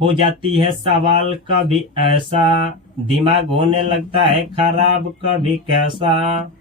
हो जाती है सवाल कभी ऐसा, दिमाग होने लगता है खराब कभी कैसा,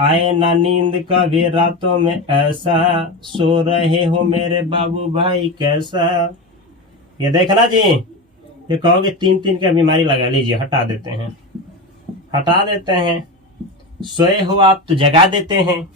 आए ना नींद कभी रातों में ऐसा, सो रहे हो मेरे बाबू भाई कैसा। ये देखना जी, ये कहोगे 3 का बीमारी लगा लीजिए, हटा देते हैं, सोए हो आप तो जगा देते हैं।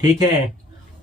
ठीक है,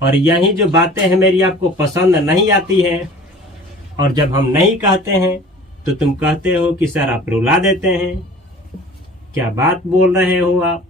और यही जो बातें हैं मेरी आपको पसंद नहीं आती है, और जब हम नहीं कहते हैं तो तुम कहते हो कि सर आप रुला देते हैं। क्या बात बोल रहे हो आप,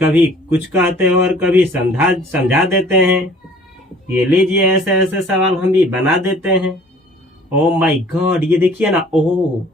कभी कुछ कहते हो और कभी समझा देते हैं। ये लीजिए, ऐसे ऐसे सवाल हम भी बना देते हैं। ओ माय गॉड, ये देखिए ना, ओह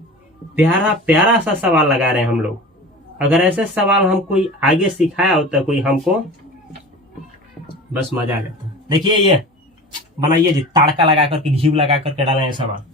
प्यारा प्यारा सा सवाल लगा रहे हैं हम लोग। अगर ऐसे सवाल हम कोई आगे सिखाया होता कोई हमको, बस मजा आ जाता। देखिए ये बनाइए जी, तड़का लगा करके, घी लगा करके डाले हैं सवाल।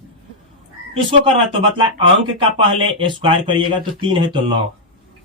इसको कर रहा तो बतला, अंक का पहले स्क्वायर करिएगा तो 3 है तो 9,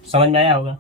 समझ में आया होगा।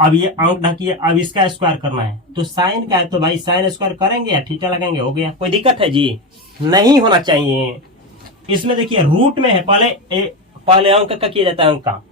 अब ये अंक ढकिए, अब इसका स्क्वायर करना है तो साइन का है तो भाई साइन स्क्वायर करेंगे या थीटा लगाएंगे, हो गया। कोई दिक्कत है जी, नहीं होना चाहिए। इसमें देखिए रूट में है, पहले अंक का किया जाता है, अंक का।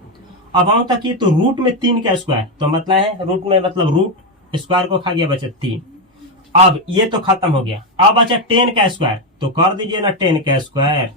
अब अंक का किए तो रूट में 3 का स्क्वायर, तो मतलब है रूट में, मतलब रूट स्क्वायर को खा गया, बचा 3। अब ये तो खत्म हो गया, अब बचा 10 का स्क्वायर, तो कर दीजिए ना 10 का स्क्वायर,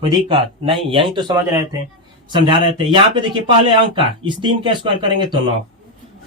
कोई दिक्कत नहीं। यही तो समझा रहे थे। यहाँ पे देखिए पहले अंक का, इस 3 का स्क्वायर करेंगे तो 9,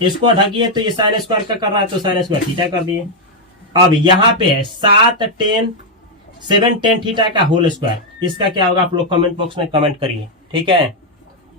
इसको ढकिए तो ये साइन स्क्वायर का करना है तो साइन स्क्वायर थीटा कर दिए। अब यहाँ पे 7 10 थीटा का होल स्क्वायर, इसका क्या होगा आप लोग कमेंट बॉक्स में कमेंट करिए। ठीक है,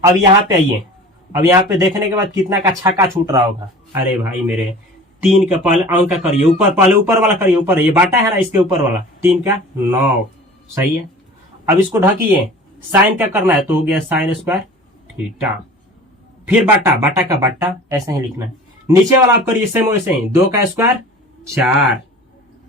अब यहाँ पे आइए, अब यहाँ पे देखने के बाद कितना का छक्का छूट रहा होगा। अरे भाई मेरे 3 का पहले अंक का करिए, ऊपर पहले ऊपर वाला करिए, ऊपर ये बाटा है ना इसके ऊपर वाला 3 का 9, सही है। अब इसको ढकिए, साइन का करना है तो हो गया साइन स्क्वायर थीटा, फिर बाटा, बाटा का बाटा ऐसे ही लिखना है। नीचे वाला आप करिए सेम वैसे ही, 2 का स्क्वायर 4,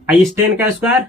इस 10 का स्क्वायर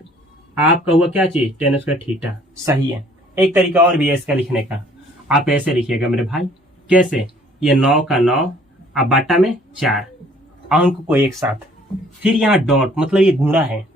आपका हुआ क्या चीज, 10 स्क्वायर थीटा, सही है। एक तरीका और भी है इसका लिखने का, आप ऐसे लिखिएगा मेरे भाई, कैसे, ये 9 का 9 अब बाटा में 4, अंक को एक साथ, फिर यहाँ डॉट मतलब ये गुणा है,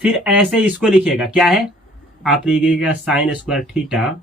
फिर ऐसे इसको लिखिएगा क्या है, आप लिखिएगा साइन स्क्वायर थीटा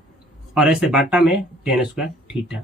और ऐसे बाटा में 10 स्क्वायर थीटा।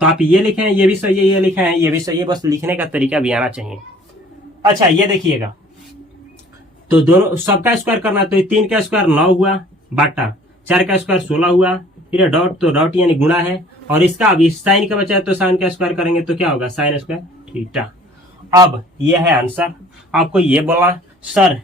तो आप ये लिखे हैं, ये भी सही है, ये लिखे हैं, ये भी सही है, बस लिखने का तरीका भी आना चाहिए। अच्छा ये देखिएगा, तो दोनों सबका स्क्वायर करना, तो 3 का स्क्वायर 9 हुआ, बाटा 4 का स्क्वायर 16 हुआ, फिर डॉट, तो डॉट यानी गुणा है, और इसका अभी साइन का बचा है तो साइन का स्क्वायर करेंगे तो क्या होगा, साइन स्क्वायर थीटा। अब ये है आंसर। आपको ये बोला सर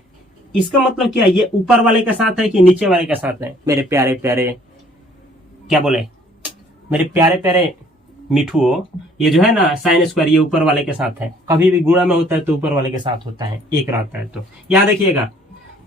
इसका मतलब क्या, ये ऊपर वाले के साथ है कि नीचे वाले के साथ है, मेरे प्यारे प्यारे क्या बोले, मेरे प्यारे प्यारे मिठू, ये जो है ना साइन स्क्वायर ये ऊपर वाले के साथ है, कभी भी गुणा में होता है तो ऊपर वाले के साथ होता है, एक रहता है। तो यहाँ देखिएगा,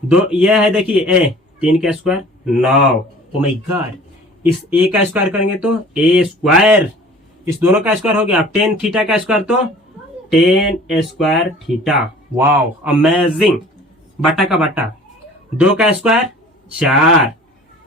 दो ये है, देखिए ए 3 का स्क्वायर 9, ओ माय गॉड, इस ए का स्क्वायर करेंगे तो ए स्क्वायर, इस दोनों का स्क्वायर हो गया, अब 10 थीटा का स्क्वायर तो 10 स्क्वायर थीटा, वाओ अमेजिंग, बटा का बटा, 2 का स्क्वायर 4,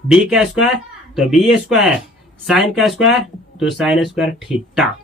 बी का स्क्वायर तो बी स्क्वायर, साइन का स्क्वायर तो साइन स्क्वायर थीटा,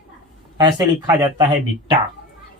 ऐसे लिखा जाता है बीटा।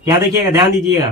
यहाँ देखिएगा, ध्यान दीजिएगा,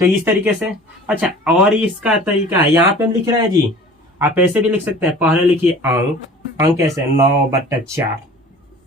तो इस तरीके से। अच्छा और इसका तरीका है, यहाँ पे हम लिख रहे हैं जी, आप ऐसे भी लिख सकते हैं, पहले लिखिए अंक, अंक ऐसे 9/4,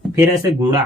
फिर ऐसे गुणा,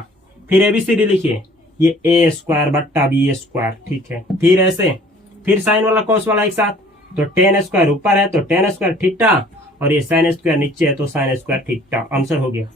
फिर एबीसीडी लिखिए, ये ए स्क्वायर बट्टा बी स्क्वायर, ठीक है, फिर ऐसे, फिर साइन वाला कॉस वाला एक साथ, तो 10 स्क्वायर ऊपर है तो 10 स्क्वायर थीटा, और ये साइन स्क्वायर नीचे है तो साइन स्क्वायर थीटा, आंसर हो गया।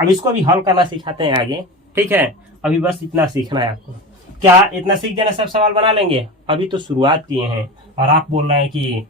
अब इसको भी हल करना सिखाते हैं आगे, ठीक है, अभी बस इतना सीखना है आपको। क्या इतना सीख देना सब सवाल बना लेंगे? अभी तो शुरुआत किए हैं और आप बोल रहे हैं कि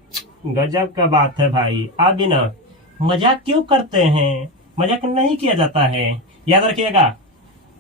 गजब का बात है भाई, आप भी ना मजाक क्यों करते हैं, मजाक नहीं किया जाता है। याद रखिएगा,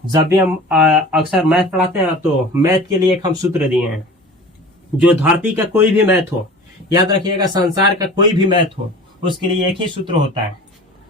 जब भी हम अक्सर मैथ पढ़ाते हैं ना, तो मैथ के लिए एक हम सूत्र दिए हैं, जो धरती का कोई भी मैथ हो, याद रखिएगा संसार का कोई भी मैथ हो, उसके लिए एक ही सूत्र होता है।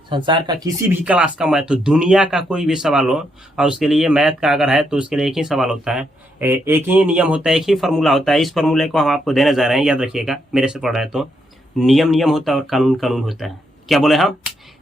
संसार का किसी भी क्लास का मैथ हो, दुनिया का कोई भी सवाल हो, और उसके लिए मैथ का अगर है तो उसके लिए एक ही सवाल होता है, एक ही नियम होता है, एक ही फॉर्मूला होता है। इस फॉर्मूले को हम आपको देने जा रहे हैं, याद रखिएगा, मेरे से पढ़ रहे हैं तो नियम नियम होता है और कानून कानून होता है। क्या बोले हम?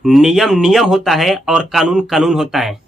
नियम नियम होता है और कानून कानून होता है।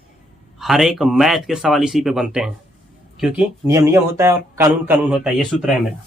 हर एक मैथ के सवाल इसी पे बनते हैं, क्योंकि नियम नियम होता है और कानून कानून होता है, ये सूत्र है मेरा।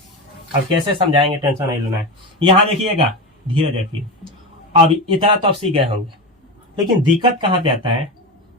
अब कैसे समझाएंगे, टेंशन नहीं लेना है। यहाँ देखिएगा, धीरज रखिए, अब इतना तो आप सीख गए होंगे, लेकिन दिक्कत कहाँ पे आता है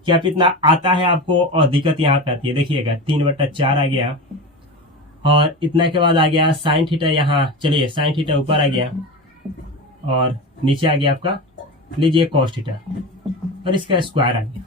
कि आप इतना आता है आपको और दिक्कत यहाँ पे आती है। देखिएगा 3/4 आ गया, और इतना के बाद आ गया साइन थीटा, यहाँ चलिए साइन थीटा ऊपर आ गया, और नीचे आ गया आपका लीजिए कॉस थीटा, और इसका स्क्वायर आ गया,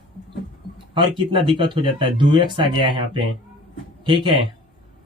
और कितना दिक्कत हो जाता है, 2x आ गया यहाँ पे, ठीक है,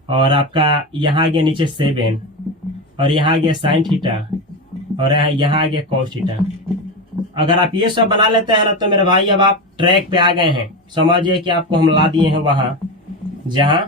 और आपका यहाँ आ गया नीचे 7, और यहाँ आ गया साइन थीटा, और यहाँ आ गया कॉस थीटा। अगर आप ये सब बना लेते हैं ना तो मेरे भाई अब आप ट्रैक पे आ गए हैं, समझिए कि आपको हम ला दिए हैं वहां जहां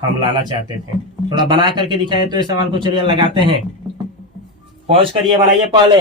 हम लाना चाहते थे। थोड़ा बना करके दिखाए तो इस सवाल को चलिए लगाते हैं, पॉज करिए, बनाइए पहले,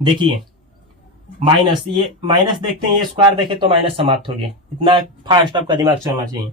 देखिए माइनस, ये माइनस देखते हैं, ये स्क्वायर देखे तो माइनस समाप्त हो गया, इतना फास्ट आपका दिमाग चलना चाहिए।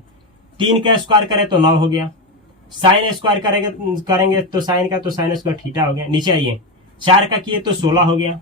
3 का स्क्वायर करें तो 9 हो गया, साइन स्क्वायर करेंगे तो साइन का तो साइन स्क्वायर थीटा हो गया, नीचे आइए 4 का किए तो 16 हो गया,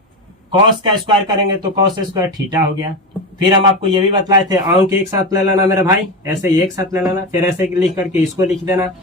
कॉस का स्क्वायर करेंगे तो कॉस स्क्वायर थीटा हो गया। फिर हम आपको ये भी बतलाए थे, अंक एक साथ ले लेना मेरे भाई, ऐसे एक साथ ले लेना, फिर ऐसे लिख करके इसको लिख देना,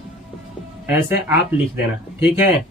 ऐसे आप लिख देना, ठीक है।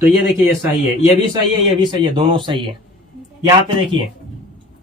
तो ये देखिए, ये सही है, ये भी सही है, ये भी सही है, दोनों सही है। यहाँ पे देखिए,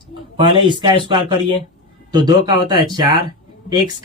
पहले इसका स्क्वायर करिए तो 2 का होता है 4, एक्स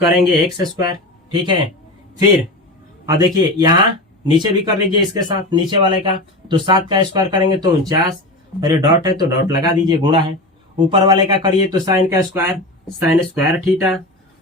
करेंगे एक्स स्क्वायर, ठीक है। फिर अब देखिए यहाँ नीचे भी कर लीजिए इसके साथ, नीचे वाले का तो 7 का स्क्वायर करेंगे तो 49, अरे डॉट है तो डॉट लगा दीजिए, गुणा है। ऊपर वाले का करिए तो साइन का स्क्वायर, साइन स्क्वायर थीटा,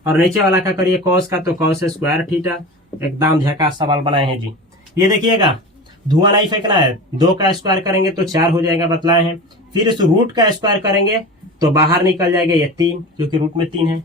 और नीचे वाला का करिए कॉस का तो कॉस स्क्वायर थीटा। एकदम झकास सवाल बनाए हैं जी। ये देखिएगा, धुआं नहीं फेंकना है, 2 का स्क्वायर करेंगे तो 4 हो जाएगा, बतलाए हैं। फिर इस रूट का स्क्वायर करेंगे तो बाहर निकल जाएगा ये 3, क्योंकि रूट में 3 है।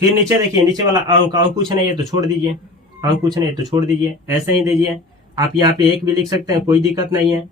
फिर नीचे देखिए, नीचे वाला अंक कुछ नहीं है तो छोड़ दीजिए, अंक कुछ नहीं तो छोड़ दीजिए, ऐसे ही दीजिए। आप यहाँ पे 1 भी लिख सकते हैं, कोई दिक्कत नहीं है।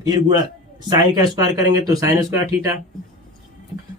फिर गुणा साइन का स्क्वायर करेंगे तो साइन स्क्वायर थीटा,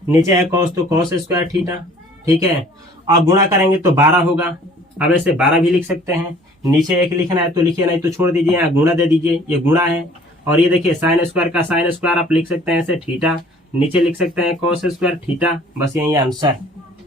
नीचे है कॉस तो कॉस स्क्वायर थीटा, ठीक है। अब गुणा करेंगे तो 12 होगा। अब ऐसे 12 भी लिख सकते हैं, नीचे 1 लिखना है तो लिखिए, नहीं तो छोड़ दीजिए, यहाँ गुणा दे दीजिए, ये गुणा है। और ये देखिए साइन स्क्वायर का साइन स्क्वायर आप लिख सकते हैं ऐसे थीटा, नीचे लिख सकते हैं कॉस स्क्वायर थीटा, बस यही आंसर।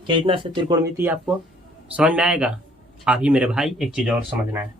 क्या इतना से त्रिकोणमिति आपको समझ में आएगा? अभी मेरे भाई एक चीज और समझना है।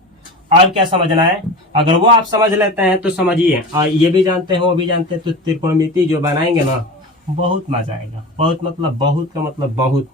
और क्या समझना है? अगर वो आप समझ लेते हैं तो समझिए, और ये भी जानते हो वो भी जानते हैं, तो त्रिकोणमिति जो बनाएंगे ना बहुत मजा आएगा। बहुत मतलब बहुत का मतलब बहुत,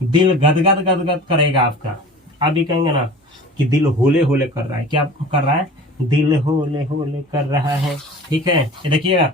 दिल गदगद गदगद करेगा आपका। अभी कहेंगे ना कि दिल होले होले कर रहा है। क्या कर रहा है? दिल होले होले कर रहा है, ठीक है। ये देखिएगा।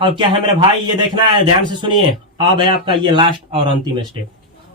अब क्या है मेरे भाई, ये देखना है, ध्यान से सुनिए। अब है आपका ये लास्ट और अंतिम स्टेप।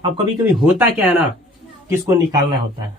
अब कभी कभी होता क्या है ना, किसको निकालना होता है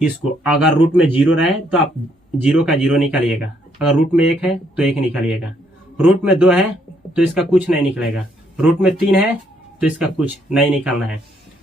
इसको। अगर रूट में 0 रहे तो आप 0 का 0 निकालिएगा, अगर रूट में 1 है तो 1 निकालिएगा, रूट में 2 है तो इसका कुछ नहीं निकलेगा, रूट में 3 है तो इसका कुछ नहीं निकालना है,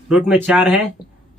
रूट में 4 है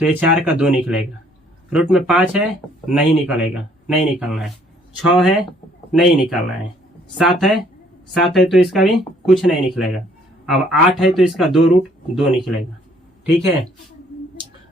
तो ये 4 का 2 निकलेगा, रूट में 5 है नहीं निकलेगा, नहीं निकालना है, 6 है नहीं निकालना है, 7 है तो इसका भी कुछ नहीं निकलेगा। अब 8 है तो इसका 2 रूट 2 निकलेगा, ठीक है।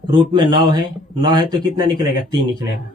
रूट में 9 है तो कितना निकलेगा? 3 निकलेगा,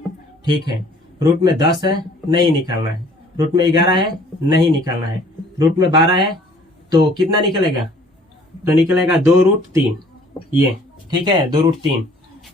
ठीक है। रूट में 10 है नहीं निकालना है, रूट में 11 है नहीं निकालना है, रूट में 12 है तो कितना निकलेगा? तो निकलेगा 2 रूट 3, ये ठीक है, 2 रूट 3।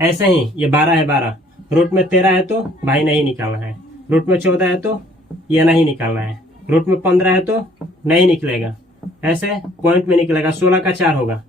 ऐसे ही ये 12 है 12, रूट में 13 है तो भाई नहीं निकालना है, रूट में 14 है तो ये नहीं निकालना है, रूट में 15 है तो नहीं निकलेगा, ऐसे पॉइंट में निकलेगा। 16 का 4 होगा,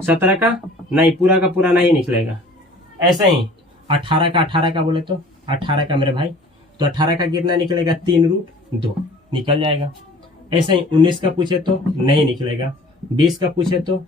17 का नहीं, पूरा का पूरा नहीं निकलेगा। ऐसे ही 18 का बोले तो 18 का मेरे भाई, तो 18 का कितना निकलेगा? 3 रूट 2 निकल जाएगा। ऐसे ही 19 का पूछे तो नहीं निकलेगा, 20 का पूछे तो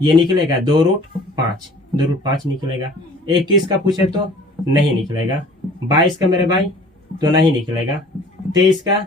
ये निकलेगा 2 रूट 5, 2 रूट 5 निकलेगा। 21 का पूछे तो नहीं निकलेगा, 22 का मेरे भाई तो नहीं निकलेगा, 23 का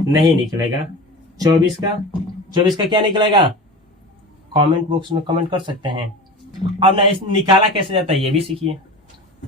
नहीं निकलेगा, 24 का क्या निकलेगा? कमेंट बॉक्स में कमेंट कर सकते हैं। अब ना निकाला कैसे जाता है ये भी सीखिए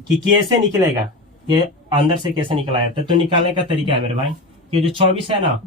कि कैसे निकलेगा, ये अंदर से कैसे निकला जाता है। तो निकालने का तरीका है मेरे भाई, ये जो 24 है ना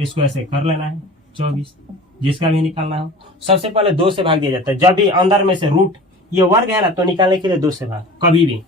इसको ऐसे कर लेना है, 24 जिसका भी निकालना हो। सबसे पहले 2 से भाग दिया जाता है, जब भी अंदर में से रूट ये वर्ग है ना तो निकालने के लिए 2 से भाग, कभी भी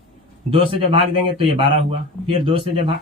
2 से जब भाग देंगे तो ये 12 हुआ। फिर 2 से जब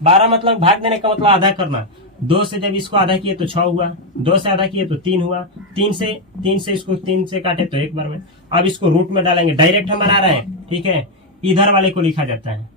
12 मतलब भाग देने का मतलब आधा करना, 2 से जब इसको आधा किए तो 6 हुआ, 2 से आधा किए तो 3 हुआ, 3 से इसको 3 से काटे तो 1 बार में। अब इसको रूट में डालेंगे, डायरेक्ट हम बना रहे हैं, ठीक है। इधर वाले को लिखा जाता है।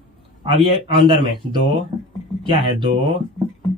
अब ये अंदर में 2 क्या है 2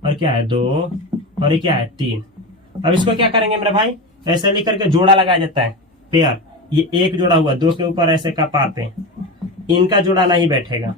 और क्या है 2 और ये क्या है 3। अब इसको क्या करेंगे मेरे भाई, ऐसे लिख करके जोड़ा लगाया जाता है, पेयर। ये 1 जोड़ा हुआ 2 के ऊपर ऐसे का पाते, इनका जोड़ा नहीं बैठेगा।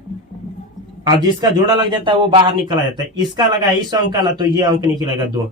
अब जिसका जोड़ा लग जाता है वो बाहर निकला जाता है, इसका लगा इस अंक का ना तो ये अंक निकलेगा 2,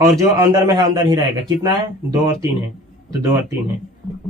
और जो अंदर में है अंदर ही रहेगा। कितना है? 2 और 3 है, तो 2 और 3 है।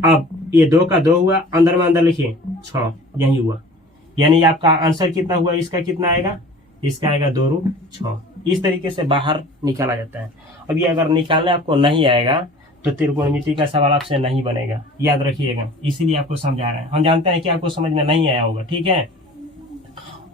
अब ये 2 का 2 हुआ, अंदर में अंदर लिखिए 6, यही हुआ। यानी आपका आंसर कितना हुआ, इसका कितना आएगा? इसका आएगा 2 रूट 6। इस तरीके से बाहर निकाला जाता है। अब ये अगर निकालने आपको नहीं आएगा तो त्रिकोणमिति का सवाल आपसे नहीं बनेगा, याद रखिएगा। इसीलिए आपको समझा रहे हैं, हम जानते हैं कि आपको समझ में नहीं आया होगा, ठीक है।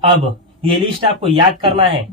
अब ये लिस्ट आपको याद करना है।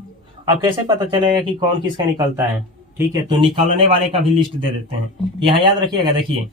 अब कैसे पता चलेगा कि कौन किसका निकलता है, ठीक है। तो निकालने वाले का भी लिस्ट दे देते हैं, यहाँ याद रखिएगा। देखिए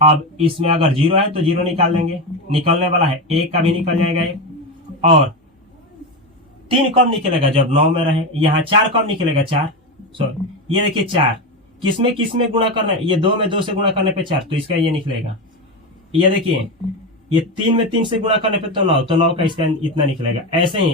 अब इसमें अगर 0 है तो 0 निकाल देंगे, निकलने वाला है 1 का भी निकल जाएगा 1, और 3 कब निकलेगा? जब 9 में रहे। यहाँ 4 कब निकलेगा? 4 सॉरी ये देखिए 4 किसमें गुणा करना है? ये 2 में 2 से गुणा करने पे 4, तो इसका ये निकलेगा। ये देखिए ये 3 में 3 से गुणा करने पे तो 9, तो 9 का इसका इतना निकलेगा। ऐसे ही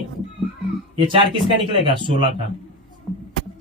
ये 4 किसका निकलेगा? 16 का।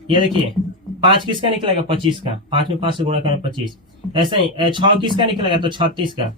ये देखिए 5 किसका निकलेगा? 25 का, 5 में 5 से गुणा करें 25। ऐसे ही 6 किसका निकलेगा? तो 36 का।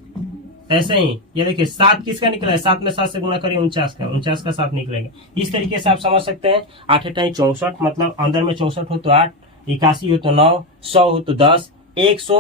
ऐसे ही ये देखिए 7 किसका निकला है? 7 में 7 से गुणा करिए 49 का, 49 का 7 निकलेगा। इस तरीके से आप समझ सकते हैं। 8 8 64, मतलब अंदर में 64 हो तो 8, 81 हो तो 9, 100 हो तो 10, 100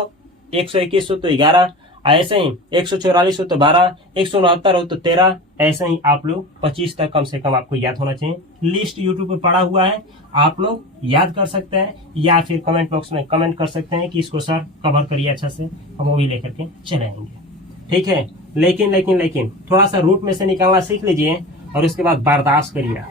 121 हो तो 11, ऐसे ही 144 हो तो 12, 169 हो तो 13। ऐसे ही आप लोग 25 तक कम से कम आपको याद होना चाहिए। लिस्ट यूट्यूब पे पड़ा हुआ है, आप लोग याद कर सकते हैं, या फिर कमेंट बॉक्स में कमेंट कर सकते हैं कि इसको सर कवर करिए अच्छा से, हम वो भी लेकर के चले आएंगे। ठीक है। लेकिन थोड़ा सा रूट में से निकालना सीख लीजिए और उसके बाद बर्दाश्त करिए।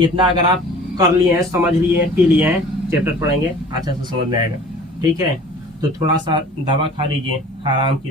इतना अगर आप कर लिए हैं, समझ लिए हैं, पी लिए हैं, चैप्टर पढ़ेंगे अच्छा से समझ में आएगा, ठीक है। तो थोड़ा सा दवा खा लीजिए, आराम की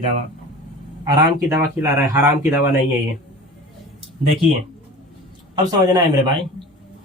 दवा खिला रहा है, हराम की दवा नहीं है ये। देखिए अब समझना है मेरे भाई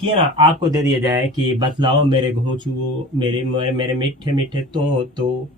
कि ना आपको दे दिया जाए कि बतलाओ मेरे घोंचुओ, मेरे मीठे मीठे तो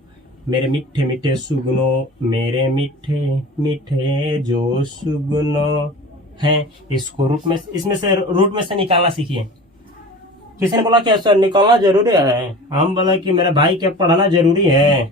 मेरे मीठे मीठे सुगनो, मेरे मीठे मीठे जो सुगनो हैं, इसको इसमें से रूट में से निकालना सीखिए। किसी ने बोला कि सर निकालना जरूरी है, हम बोला कि मेरा भाई क्या पढ़ना जरूरी है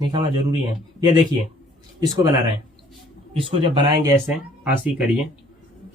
निकालना जरूरी है। ये देखिए इसको बना रहे हैं, इसको जब बनाएंगे ऐसे आसी करिए,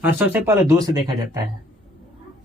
और सबसे पहले 2 से देखा जाता है।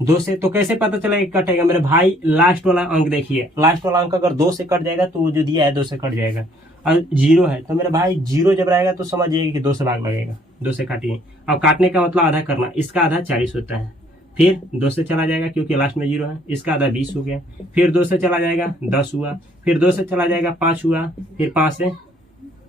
2 से तो कैसे पता चलेगा कटेगा मेरे भाई? लास्ट वाला अंक देखिए, लास्ट वाला अंक अगर 2 से कट जाएगा तो वो जो दिया है 2 से कट जाएगा। और 0 है तो मेरे भाई 0 जब रहेगा तो समझिए कि 2 से भाग लगेगा, 2 से काटिए। अब काटने का मतलब आधा करना, इसका आधा 40 होता है, फिर 2 से चला जाएगा क्योंकि लास्ट में 0 है, इसका आधा 20 हो गया, फिर 2 से चला जाएगा 10 हुआ, फिर 2 से चला जाएगा 5 हुआ, फिर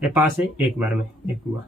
5 से एक बार में 1 हुआ।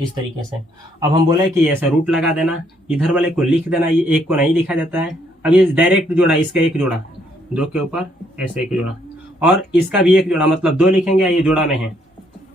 इस तरीके से अब हम बोले कि ऐसा रूट लगा देना, इधर वाले को लिख देना, ये 1 को नहीं लिखा जाता है। अब ये डायरेक्ट जोड़ा, इसका 1 जोड़ा, 2 के ऊपर ऐसे 1 जोड़ा, और इसका भी 1 जोड़ा, मतलब 2 लिखेंगे, ये जोड़ा में है,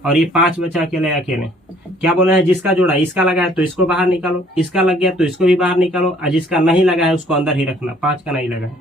और ये 5 बचा अकेले। क्या बोला है? जिसका जोड़ा इसका लगा है तो इसको बाहर निकालो, इसका लग गया तो इसको भी बाहर निकालो, और जिसका नहीं लगा है उसको अंदर ही रखना। 5 का नहीं लगा है,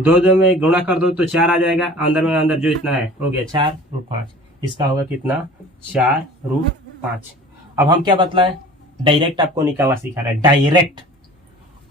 2 में गुणा कर दो तो 4 आ जाएगा, अंदर जो इतना है हो गया 4 रूट 5। इसका होगा कितना? 4 रूट 5। अब हम क्या बतलाएं? डायरेक्ट आपको निकालना सिखा रहे हैं, डायरेक्ट।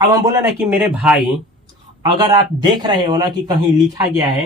अब हम बोले ना कि मेरे भाई अगर आप देख रहे हो ना कि कहीं लिखा गया है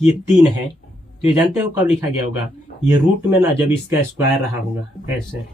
कि ये 3 है, तो ये जानते हो कब लिखा गया होगा? ये रूट में ना जब इसका स्क्वायर रहा होगा ऐसे,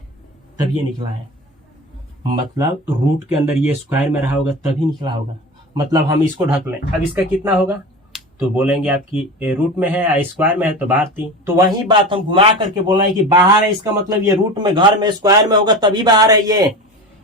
तब ये निकला है। मतलब रूट के अंदर ये स्क्वायर में रहा होगा तभी निकला होगा। मतलब हम इसको ढक लें, अब इसका कितना होगा? तो बोलेंगे आपकी रूट में है, स्क्वायर में है तो बाहर 3। तो वही बात हम घुमा करके बोला है कि बाहर है, इसका मतलब ये रूट में, घर में, स्क्वायर में होगा तभी बाहर है ये।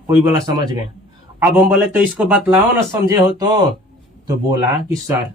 कोई बोला समझ गए। अब हम बोले तो इसको बतलाओ ना, समझे हो तो बोला कि सर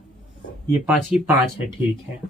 ये 5 की 5 है, ठीक है।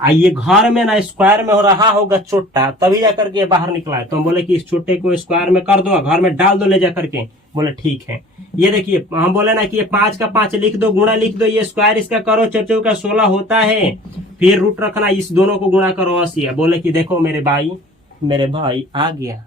आइए घर में ना स्क्वायर में हो रहा होगा छोटा, तभी जाकर के बाहर निकला है। तो हम बोले कि इस छोटे को स्क्वायर में कर दो, घर में डाल दो ले जाकर के। बोले ठीक है। ये देखिए हम बोले ना कि ये 5 का 5 लिख दो, गुणा लिख दो, ये स्क्वायर इसका करो, 4 का 16 होता है, फिर रूट रखना, इस दोनों को गुणा करो 80 है। बोले कि देखो मेरे भाई आ गया।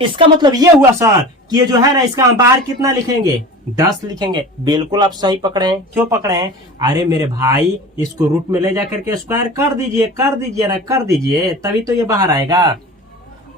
इसका मतलब ये हुआ सर कि ये जो है ना, इसका हम बाहर कितना लिखेंगे? 10 लिखेंगे। बिल्कुल आप सही पकड़े हैं। क्यों पकड़े हैं? अरे मेरे भाई इसको रूट में ले जाकर के स्क्वायर कर दीजिए तभी तो ये बाहर आएगा।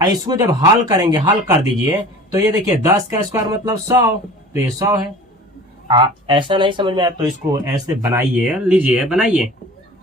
इसको जब हल करेंगे, हल कर दीजिए तो ये देखिए 10 का स्क्वायर मतलब 100, तो ये 100 है। ऐसा नहीं समझ में आया तो इसको ऐसे बनाइए, लीजिए बनाइए,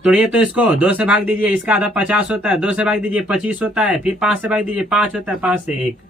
तोड़िए तो इसको 2 से भाग दीजिए, इसका आधा 50 होता है, 2 से भाग दीजिए 25 होता है, फिर 5 से भाग दीजिए 5 होता है, 5 से 1।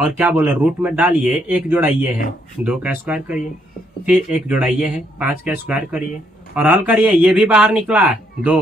और क्या बोले? रूट में डालिए, 1 जोड़ा ये है, 2 का स्क्वायर करिए, फिर 1 जोड़ा ये है, 5 का स्क्वायर करिए और हल करिए। ये भी बाहर निकला 2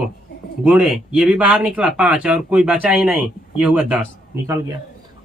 गुणे, ये भी बाहर निकला 5 और कोई बचा ही नहीं, ये हुआ 10, निकल गया।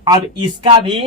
अब इसका भी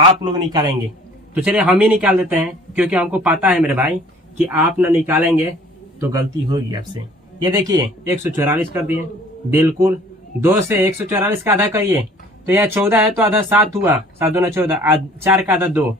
आप लोग निकालेंगे, तो चलिए हम ही निकाल देते हैं, क्योंकि हमको पता है मेरे भाई कि आप ना निकालेंगे तो गलती होगी आपसे। ये देखिए 144 कर दिए, बिल्कुल 2 से 144 का आधा करिए, तो यह 14 है तो आधा 7 हुआ, 7 दूना 14, 4 का आधा 2,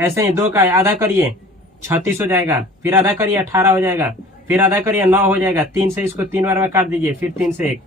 ऐसे ही 2 का आधा करिए 36 हो जाएगा, फिर आधा करिए 18 हो जाएगा, फिर आधा करिए 9 हो जाएगा, 3 से इसको 3 बार में काट दीजिए, फिर 3 से 1।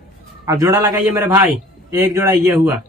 अब जोड़ा लगाइए मेरे भाई, 1 जोड़ा ये हुआ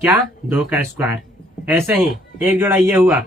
क्या? 2 का स्क्वायर, ऐसे ही 1 जोड़ा ये हुआ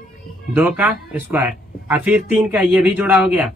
2 का स्क्वायर, और फिर 3 का ये भी जोड़ा हो गया।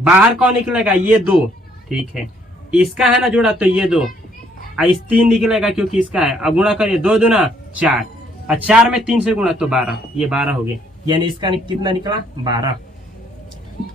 बाहर कौन निकलेगा? ये 2, ठीक है। इसका है ना जोड़ा, तो ये 2, इस 3 निकलेगा क्योंकि इसका है। अब गुणा करिए, 2 दूना 4, और 4 में 3 से गुणा तो 12, ये 12 हो गए। यानी इसका कितना निकला? 12।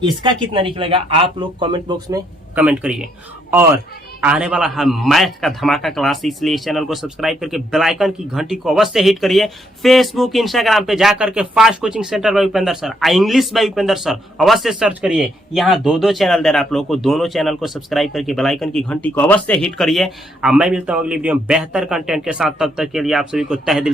इसका कितना निकलेगा आप लोग कमेंट बॉक्स में कमेंट करिए। और आने वाला है मैथ का धमाका क्लास, इसलिए इस चैनल को सब्सक्राइब करके बेल आइकन की घंटी को अवश्य हिट करिए। फेसबुक इंस्टाग्राम पे जाकर के fast coaching centre by Upendra sir, English by Upendra sir अवश्य सर्च करिए। यहाँ 2 चैनल दे रहा आप लोगों को, दोनों चैनल को सब्सक्राइब करके बेल आइकन की घंटी को अवश्य हिट करिए। अब मैं मिलता हूँ अगली वीडियो में बेहतर कंटेंट के साथ, तब तक के लिए आप सभी को तहे दिल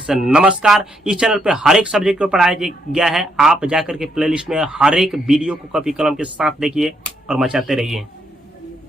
से नमस्कार। इस चैनल पे हर एक सब्जेक्ट को पढ़ाया गया है, आप जाकर के प्लेलिस्ट में हर एक वीडियो को कॉपी कलम के साथ देखिए और मचाते रहिए।